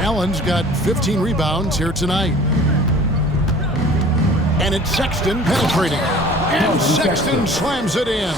Allen's got 15 rebounds here tonight. And it's Sexton penetrating. And Sexton slams it in.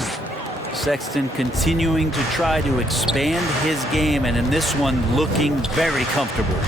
Sexton continuing to try to expand his game, and in this one looking very comfortable.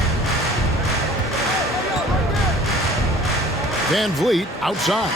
Van Vliet outside.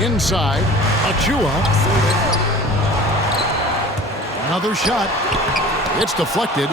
Inside, Achua. Another shot. It's deflected.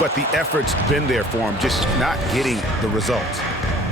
But the effort's been there for him, just not getting the results.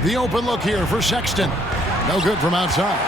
The open look here for Sexton. No good from outside.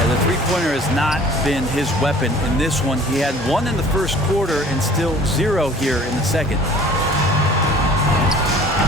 And the three-pointer has not been his weapon in this one. He had 1 in the first quarter and still 0 here in the second.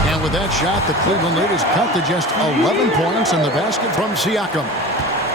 And with that shot, the Cleveland lead is cut to just 11 points in the basket from Siakam.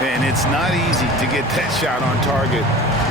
And it's not easy to get that shot on target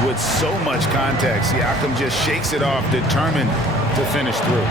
with so much contact. Siakam just shakes it off, determined to finish through.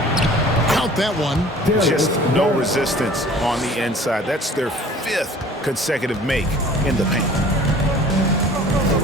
Count that one. Just no resistance on the inside. That's their 5th consecutive make in the paint.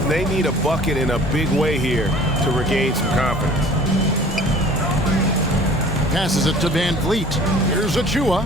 They need a bucket in a big way here to regain some confidence. Passes it to Van Vliet. Here's Achua.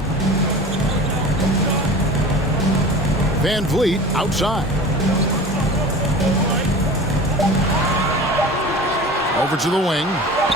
Van Vliet outside. Over to the wing.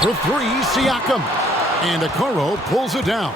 For 3, Siakam. And Okoro pulls it down.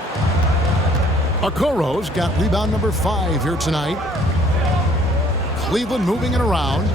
Okoro's got rebound number 5 here tonight. Cleveland moving it around.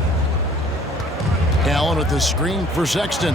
Allen at the screen for Sexton.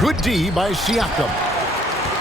Good D by Siakam.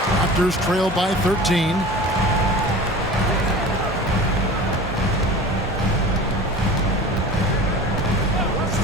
Raptors trail by 13.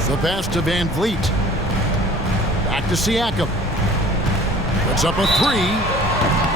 The pass to Van Vliet. Back to Siakam. Puts up a 3.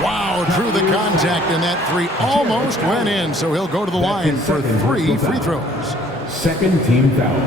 Wow, through the contact, and that 3 almost went in, so he'll go to the line for 3 free throws. Second team foul.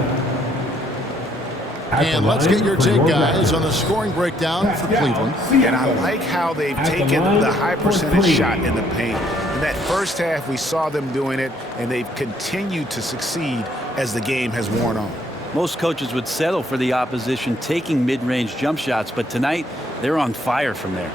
And let's get your take, guys, on the scoring breakdown for Cleveland. And I like how they've taken the high percentage shot in the paint. In that first half, we saw them doing it, and they've continued to succeed as the game has worn on. Most coaches would settle for the opposition taking mid-range jump shots, but tonight they're on fire from there.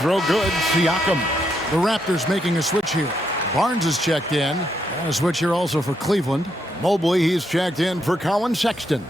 throw good. Siakam. The Raptors making a switch here. Barnes is checked in. And a switch here also for Cleveland. Mobley, he's checked in for Colin Sexton.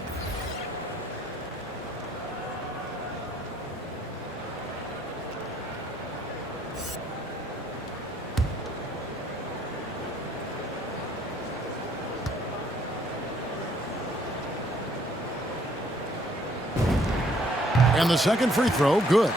And the second free throw, good.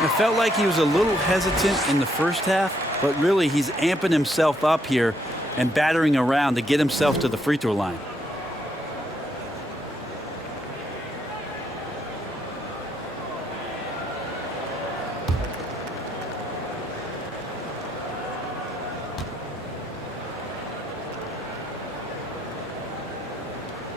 It felt like he was a little hesitant in the first half, but really he's amping himself up here and battering around to get himself to the free throw line.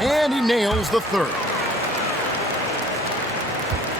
And he nails the third.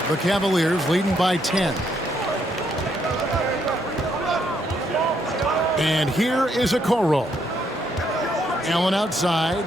The Cavaliers leading by 10. And here is Okoro. Allen outside.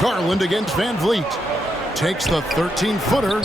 Garland against Van Vliet. Takes the 13-footer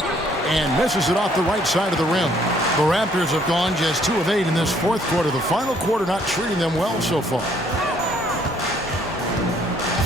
and misses it off the right side of the rim. The Raptors have gone just 2 of 8 in this fourth quarter. The final quarter not treating them well so far.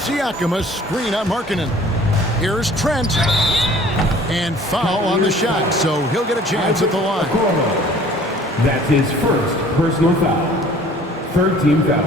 Siakam, a screen on Markkanen. Here's Trent. And foul on the shot, so he'll get a chance at the line. That's his first personal foul. Third team foul.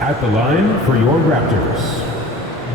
At the line for your Raptors,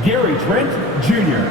Gary Trent Jr.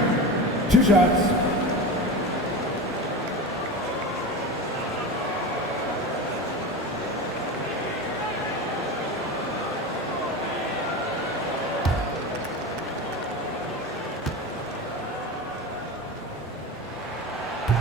2 shots.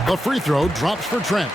The free throw drops for Trent.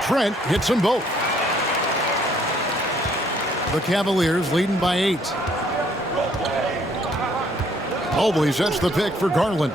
Trent hits them both. The Cavaliers leading by 8. Mobley sets the pick for Garland.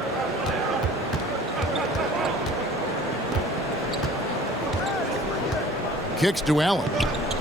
Kicks to Allen.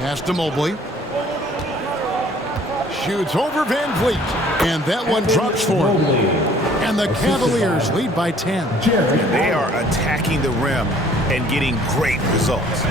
Pass to Mobley. Shoots over Van Vliet. And that one drops for him. And the Cavaliers lead by 10. They are attacking the rim and getting great results.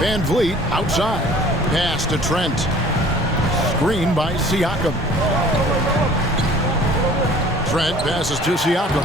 Van Vliet outside. Pass to Trent. Screen by Siakam. Trent passes to Siakam.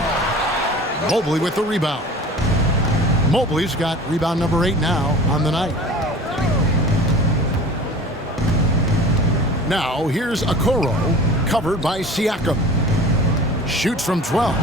Mobley with the rebound. Mobley's got rebound number 8 now on the night. Now here's Okoro, covered by Siakam. Shoots from 12.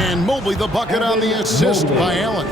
And Mobley the bucket on the assist by Allen.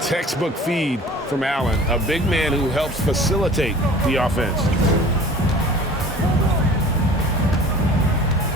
Textbook feed from Allen, a big man who helps facilitate the offense.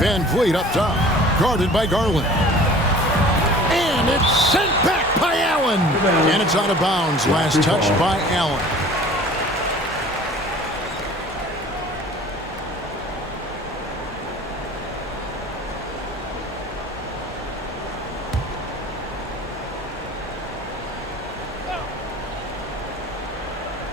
Van Vliet up top, guarded by Garland. And it's sent back by Allen. And it's out of bounds. Last touch by Allen.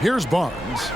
Here's Barnes.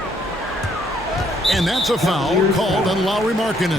And that's a foul called on Lauri Markkanen.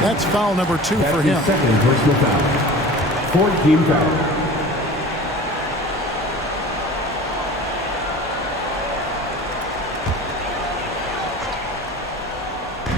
That's foul number 2 for him. Second personal foul. Fourth team foul.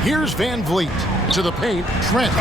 Here's Van Vliet to the paint. Trent.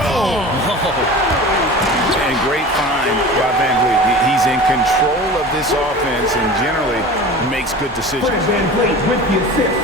And great find by Van Vliet. He's in control of this offense and generally makes good decisions. Van Vliet with the assist.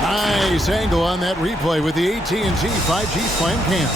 Nice angle on that replay with the AT&T 5G Slam Cam.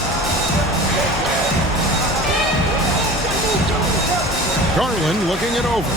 Garland looking it over.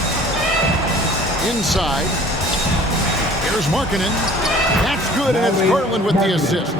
Inside. Here's Markkanen. That's good, and it's Garland with the assist.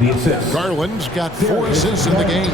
The assist. Garland's got 4 assists in the game.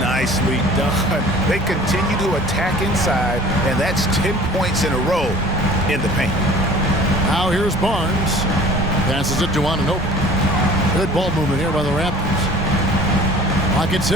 Nice Nicely done. They continue to attack inside, and that's 10 points in a row in the paint. Now here's Barnes. Passes it to Anunoby. Good ball movement here by the Raptors. Clock at 6.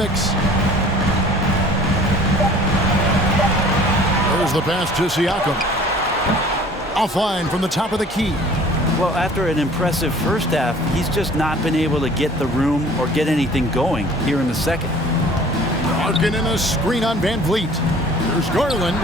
There's the pass to Siakam. Offline from the top of the key. Well, after an impressive first half, he's just not been able to get the room or get anything going here in the second. Larkin in a screen on Van Vliet. Here's Garland.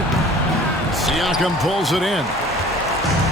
Siakam pulls it in.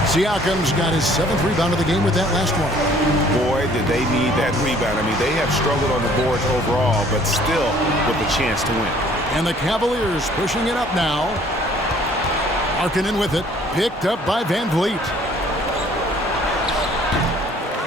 Siakam's got his 7th rebound of the game with that last one. Boy, did they need that rebound. I mean, they have struggled on the boards overall, but still with a chance to win. And the Cavaliers pushing it up now. Larkin in with it. Picked up by Van Vliet.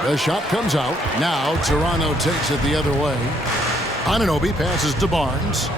The shot comes out. Now Toronto takes it the other way. Anunoby passes to Barnes.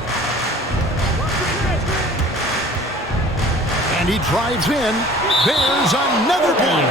And he drives in. There's another block.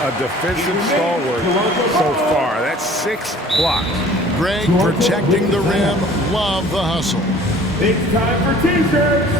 A defensive stalwart so far. That's 6 blocks. Greg protecting the rim. Love the hustle. It's time for T-shirts.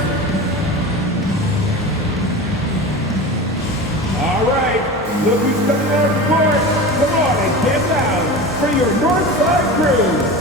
All right, look who's coming out of court. Come on and get loud for your Northside crew.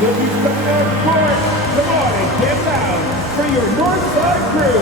Look who's coming out of court. Come on and get loud for your Northside crew.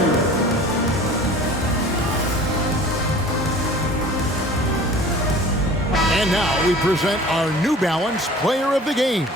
And now we present our New Balance Player of the Game,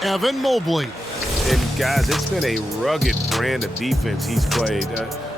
Evan Mobley. And guys, it's been a rugged brand of defense he's played.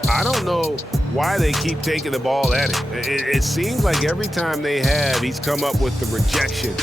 I don't know why they keep taking the ball at him. It seems like every time they have, he's come up with the rejection.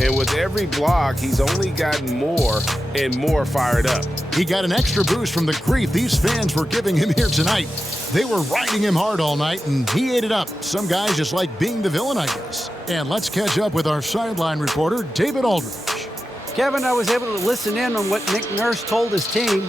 And with every block, he's only gotten more and more fired up. He got an extra boost from the grief these fans were giving him here tonight. They were riding him hard all night, and he ate it up. Some guys just like being the villain, I guess. And let's catch up with our sideline reporter, David Aldridge. Kevin, I was able to listen in on what Nick Nurse told his team.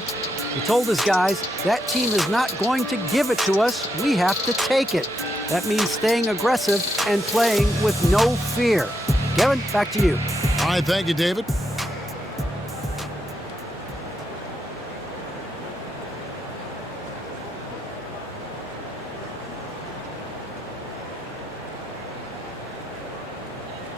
He told his guys, that team is not going to give it to us. We have to take it. That means staying aggressive and playing with no fear. Kevin, back to you. All right, thank you, David.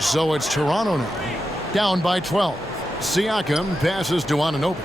So it's Toronto now, down by 12. Siakam passes to Anunoby.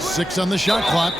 6 on the shot clock.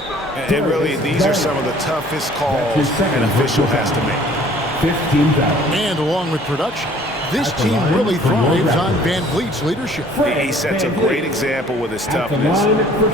And really, these are some of the toughest calls an official has to make. 15 out. And along with production, this team really thrives on Van Vliet's leadership. He sets a great example with his toughness,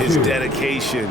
his dedication,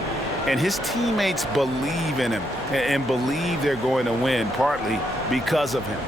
and his teammates believe in him and believe they're going to win, partly because of him.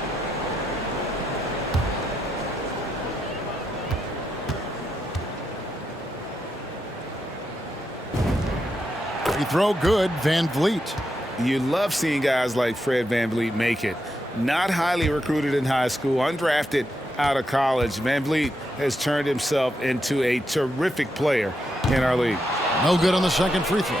Free throw good, Van Vliet. You love seeing guys like Fred VanVleet make it. Not highly recruited in high school, undrafted out of college. Van Vliet has turned himself into a terrific player in our league. No good on the second free throw.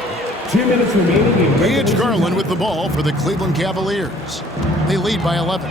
2 minutes remaining. Gage Garland with the ball for the Cleveland Cavaliers. They lead by 11.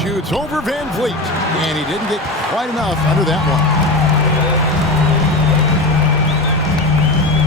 Shoots over Van Vliet, and he didn't get quite enough under that one.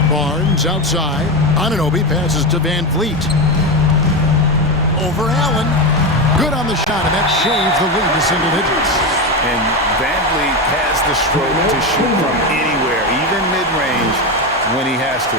Barnes outside. Anunoby passes to Van Vliet. Over Allen. Good on the shot, and that shaves the lead to single digits. And Van Vliet has the stroke to shoot from anywhere, even mid-range, when he has to.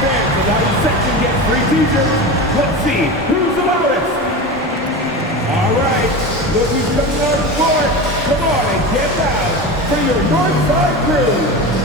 Fans of that section get free t-shirts. Let's see who's the loudest. All right, look who's coming on the court. Come on and get loud for your Northside crew.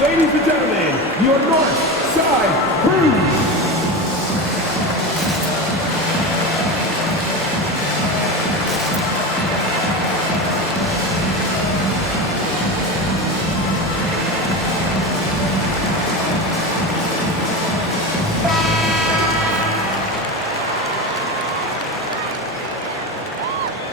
Ladies and gentlemen, your North Side Crew.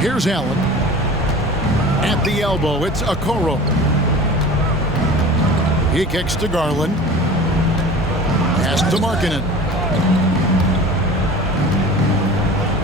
Here's Allen. At the elbow, it's Okoro. He kicks to Garland. Pass to Markkanen.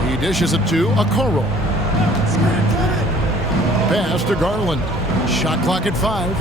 He dishes it to Okoro. Pass to Garland. Shot clock at 5.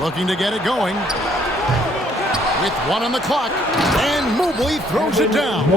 Looking to get it going. With 1 on the clock. And Mobley throws it down.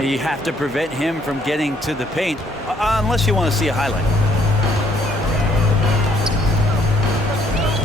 You have to prevent him from getting to the paint, unless you want to see a highlight.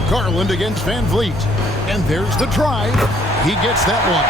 Garland against Van Vliet. And there's the drive. He gets that one.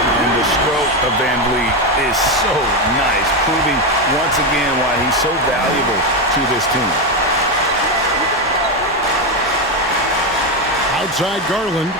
And the stroke of Van Vliet is so nice, proving once again why he's so valuable to this team. Outside Garland.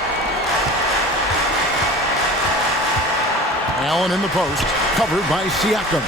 Allen in the post, covered by Siakam.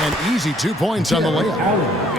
An easy 2 points on the layup.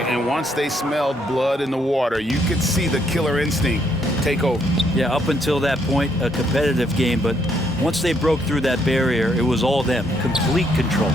And once they smelled blood in the water, you could see the killer instinct take over. Yeah, up until that point, a competitive game, but once they broke through that barrier, it was all them. Complete control.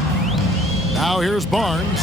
Now here's Barnes.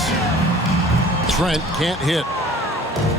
Trent can't hit.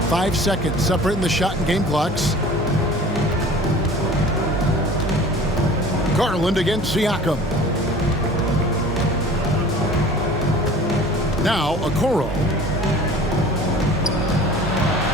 5 seconds separating the shot and game clocks. Garland against Siakam. Now Okoro.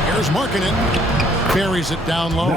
Here's Markkanen. Buries it down low.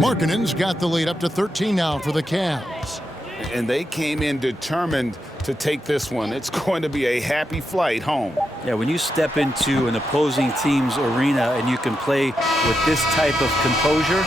Markkanen's got the lead up to 13 now for the Cavs. And they came in determined to take this one. It's going to be a happy flight home. Yeah, when you step into an opposing team's arena and you can play with this type of composure,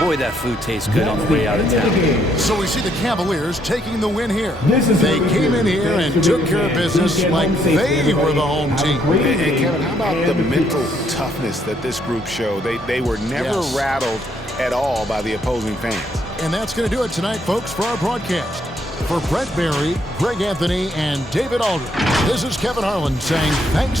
boy, that food tastes good on the way out of town. So we see the Cavaliers taking the win here. They came in here and took care of business like they were the home team. And Kevin, how about the mental toughness that this group showed? They were never rattled at all by the opposing fans. And that's going to do it tonight, folks, for our broadcast. For Brent Barry, Greg Anthony, and David Aldridge, this is Kevin Harlan saying thanks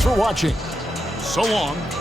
for watching. So long.